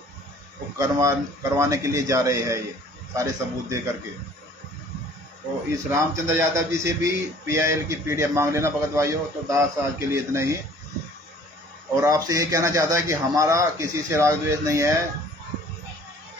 को करवाने के लिए जा रहे हैं, ये सारे सबूत दे करके। तो इस रामचंद्र यादव जी से भी PIL की PDF मांग लेना भगत भाइयों। तो दास आज के लिए इतना ही, और आपसे ये कहना चाहता है कि हमारा किसी से राग द्वेष नहीं है,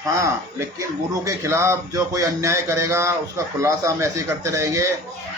हाँ, लेकिन गुरु के खिलाफ जो कोई अन्याय करेगा उसका खुलासा हम ऐसे ही करते रहेंगे।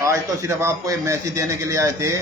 आज तो सिर्फ आपको ये मैसेज देने के लिए आए थे,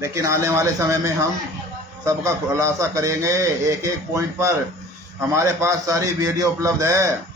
लेकिन आने वाले समय में हम सबका खुलासा करेंगे एक एक पॉइंट पर। हमारे पास सारी वीडियो उपलब्ध है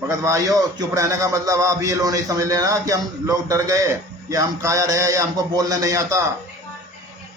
भगत भाइयों। चुप रहने का मतलब आप ये लोग नहीं समझ लेना कि हम लोग डर गए या हम कायर है या हमको बोलना नहीं आता।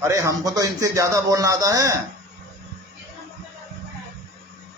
अरे हमको तो इनसे ज्यादा बोलना आता है,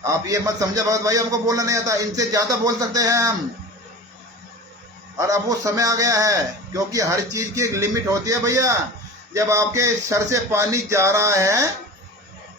आप ये मत समझे भगत भाई हमको बोलना नहीं आता, इनसे ज्यादा बोल सकते हैं हम। और अब वो समय आ गया है, क्योंकि हर चीज की एक लिमिट होती है भैया। जब आपके सर से पानी जा रहा है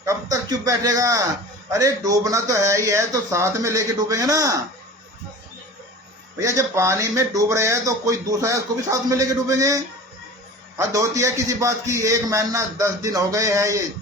कब तक चुप बैठेगा? अरे डूबना तो है ही है, तो साथ में लेके डूबेंगे ना भैया। जब पानी में डूब रहे हैं तो कोई दूसरा है उसको भी साथ में लेके डूबेंगे। हद होती है किसी बात की। 1 महीना 10 दिन हो गए हैं ये,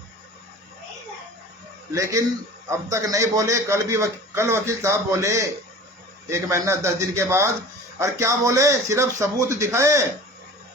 लेकिन अब तक नहीं बोले। कल वकील साहब बोले 1 महीना 10 दिन के बाद, और क्या बोले, सिर्फ सबूत दिखाए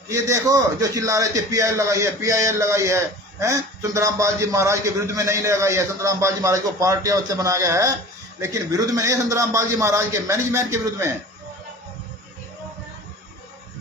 कि ये देखो जो चिल्ला रहे थे PIL लगाई है, PIL लगाई है, संत रामपाल जी महाराज के विरुद्ध में नहीं लगाई है। संत रामपाल जी महाराज को पार्टी और से बनाया गया है, लेकिन विरुद्ध में नहीं, संत रामपाल जी महाराज के मैनेजमेंट के विरुद्ध में है।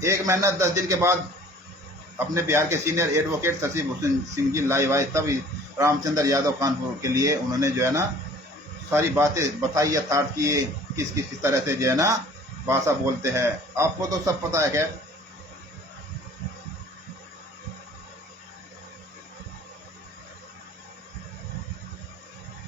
1 महीना 10 दिन के बाद अपने बिहार के senior advocate Shashi Bhushan Singh ji live आए, तभी रामचंद्र यादव कानपुर के लिए उन्होंने जो है ना सारी बातें बताई, यथार्थ की किस तरह से जो है ना भाषा बोलते हैं। आपको तो सब पता है। खैर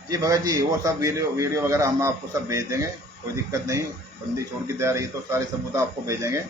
जी भगत जी, वो सब वीडियो वगैरह हम आपको सब भेज देंगे, कोई दिक्कत नहीं। बंदी छोड़ की तैयारी तो सारे सबूत आपको भेजेंगे।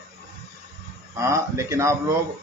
हाँ, लेकिन आप लोग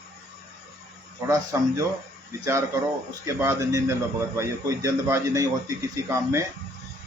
थोड़ा समझो, विचार करो, उसके बाद निर्णय लो भगत भाई। कोई जल्दबाजी नहीं होती किसी काम में,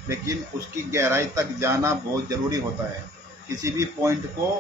लेकिन उसकी गहराई तक जाना बहुत ज़रूरी होता है। किसी भी पॉइंट को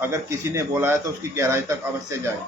अगर किसी ने बोला है तो उसकी गहराई तक अवश्य जाए।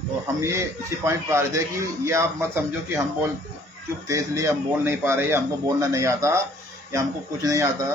तो हम ये इसी पॉइंट पर आ रहे थे कि ये आप मत समझो कि हम चुप थे इसलिए हम बोल नहीं पा रहे, हमको बोलना नहीं आता या हमको कुछ नहीं आता,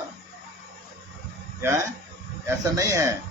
क्या है? ऐसा नहीं है।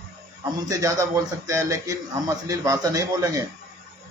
हम उनसे ज़्यादा बोल सकते हैं, लेकिन हम अश्लील भाषा नहीं बोलेंगे।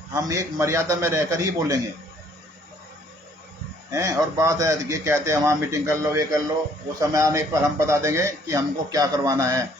हम एक मर्यादा में रहकर ही बोलेंगे हैं। और बात है ये कहते हैं वहाँ मीटिंग कर लो, ये कर लो, वो समय आने पर हम बता देंगे कि हमको क्या करवाना है।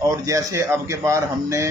और जैसे अब के बार हमने,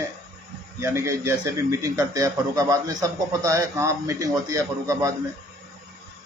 यानी कि जैसे भी मीटिंग करते हैं फर्रुखाबाद में, सबको पता है कहाँ मीटिंग होती है फर्रुखाबाद में।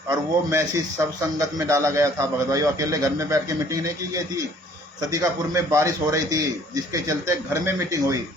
और वो मैसेज सब संगत में डाला गया था भगत भाई, अकेले घर में बैठ के मीटिंग नहीं की गई थी। सतिकापुर में बारिश हो रही थी, जिसके चलते घर में मीटिंग हुई।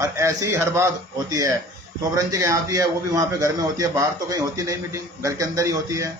और ऐसी ही हर बात होती है। सोबरन जी के यहाँ होती है, वो भी वहाँ पे घर में होती है, बाहर तो कहीं होती नहीं मीटिंग, घर के अंदर ही होती है।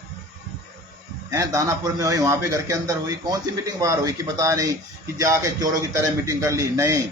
दानापुर में हुई, वहाँ पे घर के अंदर हुई। कौन सी मीटिंग बाहर हुई कि पता नहीं कि जाके चोरों की तरह मीटिंग कर ली? नहीं,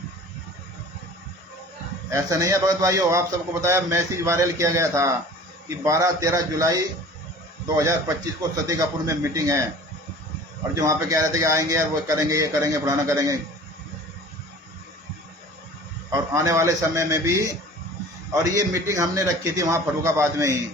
ऐसा नहीं है भगत भाइयों। आप सबको बताया, मैसेज वायरल किया गया था कि 12-13 जुलाई 2025 को सतिकापुर में मीटिंग है। और जो वहाँ पे कह रहे थे कि आएंगे यार, वो करेंगे, ये करेंगे, फलाना करेंगे। और आने वाले समय में भी। और ये मीटिंग हमने रखी थी वहाँ फर्रुखाबाद में ही,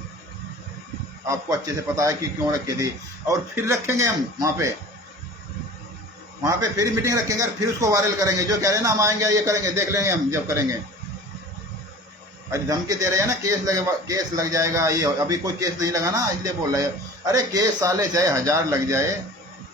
आपको अच्छे से पता है कि क्यों रखी थी। और फिर रखेंगे हम वहाँ पे फिर मीटिंग रखेंगे और फिर उसको वायरल करेंगे। जो कह रहे हैं ना हम आएंगे, ये करेंगे, देख लेंगे हम जब करेंगे। अरे धमकी दे रहे हैं ना, केस लग जाएगा। ये अभी कोई केस नहीं लगा ना, इसलिए बोल रहे हैं। अरे केस साले चाहे 1000 लग जाए,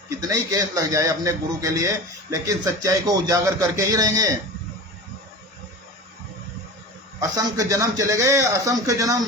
कितने ही केस लग जाए अपने गुरु के लिए, लेकिन सच्चाई को उजागर करके ही रहेंगे। असंख्य जन्म चले गए, असंख्य जन्म,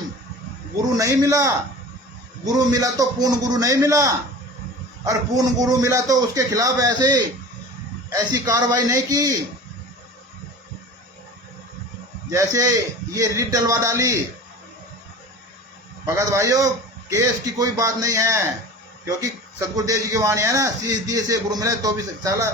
गुरु नहीं मिला। गुरु मिला तो पूर्ण गुरु नहीं मिला, और पूर्ण गुरु मिला तो उसके खिलाफ ऐसी कार्रवाई नहीं की जैसे ये रीट डलवा डाली। भगत भाइयों, केस की कोई बात नहीं है, क्योंकि सतगुरुदेव जी की वाणी है ना, सीधे से गुरु मिले तो भी साला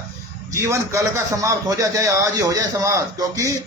जीवन कल का समाप्त हो जाए, चाहे आज ही हो जाए समाप्त। क्योंकि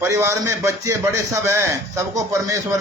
परिवार में बच्चे बड़े सब हैं, सबको परमेश्वर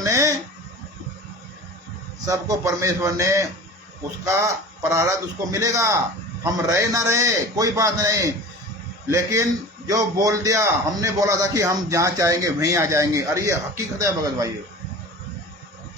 ने उसका प्रारब्ध उसको मिलेगा। हम रहे ना रहे कोई बात नहीं, लेकिन जो बोल दिया, हमने बोला था कि हम जहाँ चाहेंगे वहीं आ जाएंगे। अरे ये हकीकत है भगत भाइयों,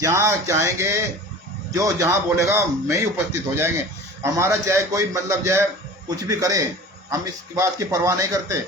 जहाँ चाहेंगे, जो जहाँ बोलेगा वहीं उपस्थित हो जाएंगे। हमारा चाहे कोई मतलब जो है कुछ भी करे, हम इस बात की परवाह नहीं करते।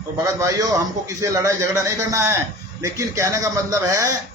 तो भगत भाइयों, हमको किसी से लड़ाई झगड़ा नहीं करना है, लेकिन कहने का मतलब है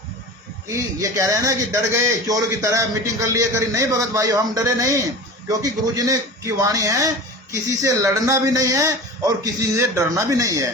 कि ये कह रहे हैं ना कि डर गए चोरों की तरह, मीटिंग कर लिए करी। नहीं भगत भाइयों, हम डरे नहीं, क्योंकि गुरुजी ने की वाणी है, किसी से लड़ना भी नहीं है और किसी से डरना भी नहीं है।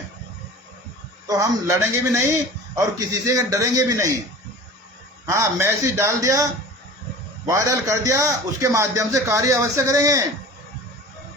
तो हम लड़ेंगे भी नहीं और किसी से डरेंगे भी नहीं। हाँ, मैसेज डाल दिया, वायरल कर दिया, उसके माध्यम से कार्य अवश्य करेंगे।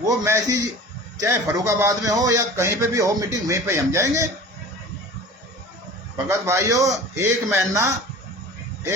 वो मैसेज चाहे फर्रुखाबाद में हो या कहीं पे भी हो, मीटिंग वहीं पे हम जाएंगे। भगत भाइयों, एक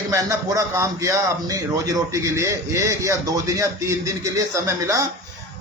महीना पूरा काम किया अपनी रोजी रोटी के लिए। 1 या 2 दिन या 3 दिन के लिए समय मिला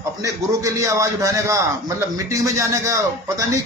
अपने गुरु के लिए आवाज उठाने का, मतलब मीटिंग में जाने का। पता नहीं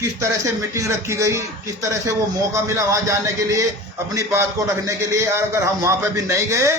किस तरह से मीटिंग रखी गई, किस तरह से वो मौका मिला वहां जाने के लिए, अपनी बात को रखने के लिए। और अगर हम वहां पे भी नहीं गए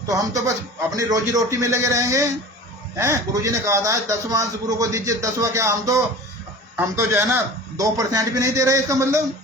तो हम तो बस अपनी रोजी रोटी में लगे रहेंगे। गुरुजी ने कहा था 10वां अंश गुरु को दीजिए, 10वां क्या, हम तो जो है ना 2% भी नहीं दे रहे। इसका मतलब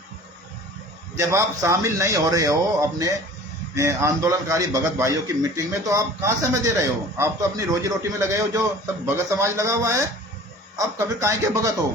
जब आप शामिल नहीं हो रहे हो अपने आंदोलनकारी भगत भाइयों की मीटिंग में, तो आप कहाँ समय दे रहे हो? आप तो अपनी रोजी रोटी में लगे हो। जो सब भगत समाज लगा हुआ है, आप कभी काहे के भगत हो?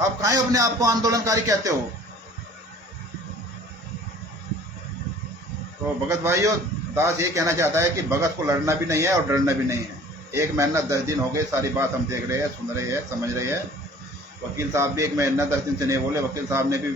आप काहे अपने आप को आंदोलनकारी कहते हो? तो भगत भाइयों, दास ये कहना चाहता है कि भगत को लड़ना भी नहीं है और डरना भी नहीं है। 1 महीना 10 दिन हो गए, सारी बात हम देख रहे हैं, सुन रहे हैं, समझ रहे हैं। वकील साहब भी 1 महीना 10 दिन से नहीं बोले। वकील साहब ने भी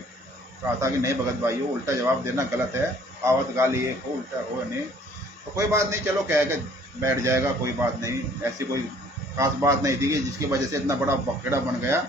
कहा था कि नहीं भगत भाइयों, उल्टा जवाब देना गलत है, आवत गाली एक हो, उल्टा हो नहीं। तो कोई बात नहीं, चलो कह के बैठ जाएगा, कोई बात नहीं। ऐसी कोई खास बात नहीं थी कि जिसकी वजह से इतना बड़ा बखेड़ा बन गया।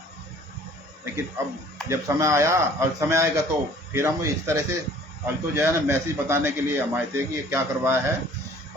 लेकिन अब जब समय आया, और समय आएगा तो फिर हम इस तरह से, अब तो जो है ना मैसेज बताने के लिए हम आए थे कि ये क्या करवाया है।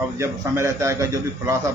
अब जब समय रहता है, जो भी खुलासा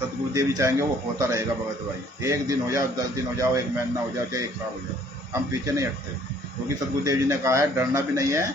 सतगुरुदेव जी चाहेंगे वो होता रहेगा भगत भाई। 1 दिन हो जाओ, 10 दिन हो जाओ, 1 महीना हो जाओ, चाहे 1 साल हो जाओ, हम पीछे नहीं हटते। क्योंकि सतगुरुदेव जी ने कहा है, डरना भी नहीं है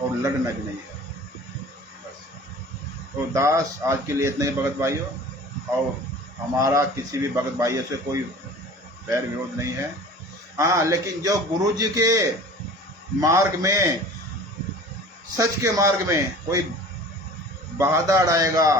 और लड़ना भी नहीं है। बस। तो दास आज के लिए इतना ही भगत भाइयों। और हमारा किसी भी भगत भाइयों से कोई बैर विरोध नहीं है। हाँ, लेकिन जो गुरु जी के मार्ग में, सच के मार्ग में कोई बहादा अड़ाएगा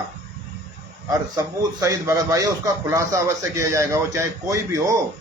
और सबूत सहित भगत भाई उसका खुलासा अवश्य किया जाएगा, वो चाहे कोई भी हो।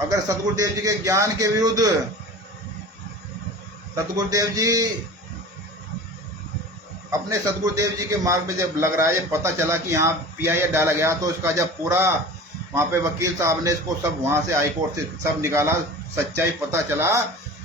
अगर सतगुरुदेव जी के ज्ञान के विरुद्ध, सतगुरुदेव जी अपने सतगुरुदेव जी के मार्ग में जब लग रहा है, पता चला कि यहाँ PIA डाला गया, तो इसका जब पूरा वहाँ पे वकील साहब ने इसको सब वहाँ से हाई कोर्ट से सब निकाला, सच्चाई पता चला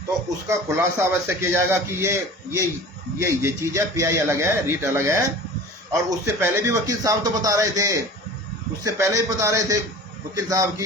तो उसका खुलासा अवश्य किया जाएगा कि ये चीज़ है, पीआई अलग है, रीट अलग है। और उससे पहले भी वकील साहब तो बता रहे थे, उससे पहले भी बता रहे थे वकील साहब कि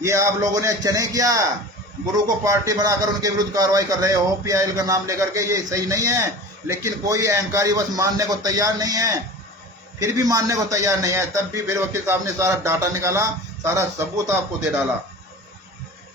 ये आप लोगों ने अच्छा नहीं किया, गुरु को पार्टी बनाकर उनके विरुद्ध कार्रवाई कर रहे हो पीआईएल का नाम लेकर के, ये सही नहीं है। लेकिन कोई अहंकारी बस मानने को तैयार नहीं है, फिर भी मानने को तैयार नहीं है। तब भी फिर वकील साहब ने सारा डाटा निकाला, सारा सबूत आपको दे डाला।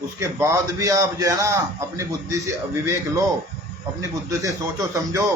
उसके बाद भी आप जो है ना अपनी बुद्धि से विवेक लो, अपनी बुद्धि से सोचो समझो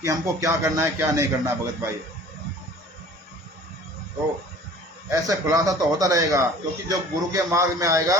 कि हमको क्या करना है क्या नहीं करना है भगत भाई। तो ऐसा खुलासा तो होता रहेगा, क्योंकि जो गुरु के मार्ग में आएगा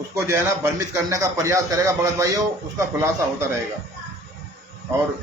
उसको जो है ना भ्रमित करने का प्रयास करेगा भगत भाइयों, उसका खुलासा होता रहेगा। और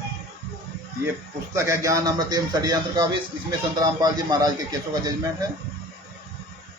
ये पुस्तक है ज्ञान अमृत एवं षड्यंत्र का विष, इसमें संत रामपाल जी महाराज के केसों का जजमेंट है।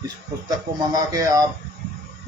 इस पुस्तक को मंगा के आप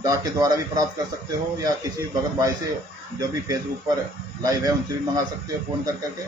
डाक के द्वारा भी प्राप्त कर सकते हो, या किसी भगत भाई से जो भी फेसबुक पर लाइव है उनसे भी मंगा सकते हो फ़ोन कर करके।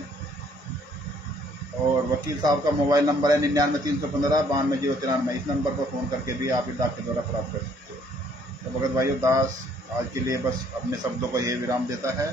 और वकील साहब का मोबाइल नंबर है 99-315-92-093, इस नंबर पर फ़ोन करके भी आप डाक के द्वारा प्राप्त कर सकते हो। तो भगत भाइयों, दास आज के लिए बस अपने शब्दों को ये विराम देता है।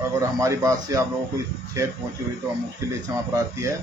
अगर हमारी बात से आप लोगों को छेद पहुँची हुई तो हम उसके लिए क्षमा प्रार्थी है।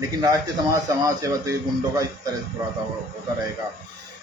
लेकिन राष्ट्रीय समाज सेवा से गुंडों का इस तरह से बुराता होता रहेगा।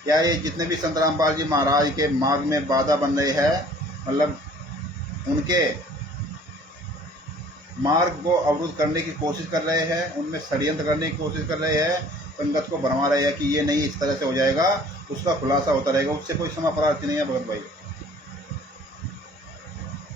या ये जितने भी संत रामपाल जी महाराज के मार्ग में बाधा बन रहे हैं, मतलब उनके मार्ग को अवरुद्ध करने की कोशिश कर रहे हैं, उनमें षड्यंत्र करने की कोशिश कर रहे हैं, संगत को भरमा रहे हैं कि ये नहीं इस तरह से हो जाएगा, उसका खुलासा होता रहेगा। उससे कोई क्षमा प्रार्थी नहीं है भगत भाई।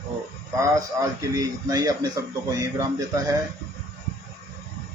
तो बस आज के लिए इतना ही, अपने शब्दों को यहीं विराम देता है।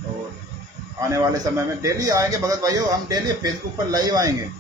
और आने वाले समय में डेली आएंगे भगत भाइयों, हम डेली फेसबुक पर लाइव आएंगे,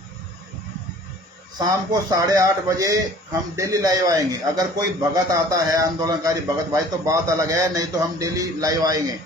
शाम को 8:30 बजे हम डेली लाइव आएंगे। अगर कोई भगत आता है, आंदोलनकारी भगत भाई, तो बात अलग है, नहीं तो हम डेली लाइव आएंगे।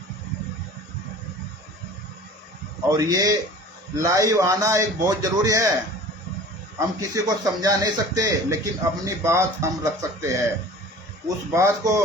और ये लाइव आना एक बहुत जरूरी है। हम किसी को समझा नहीं सकते, लेकिन अपनी बात हम रख सकते हैं। उस बात को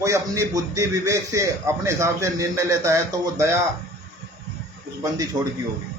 कोई अपनी बुद्धि विवेक से अपने हिसाब से निर्णय लेता है तो वो दया उस बंदी छोड़ की होगी।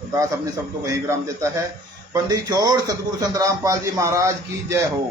तो दास अपने शब्दों को यही विराम देता है। बंदी छोड़ सतगुरु संत रामपाल जी महाराज की जय हो।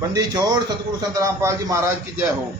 बंदी छोड़ सतगुरु संत रामपाल जी महाराज की जय हो।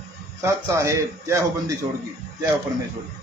सत साहेब जय हो। बंदी छोड़ की जय हो। परमेश्वर की।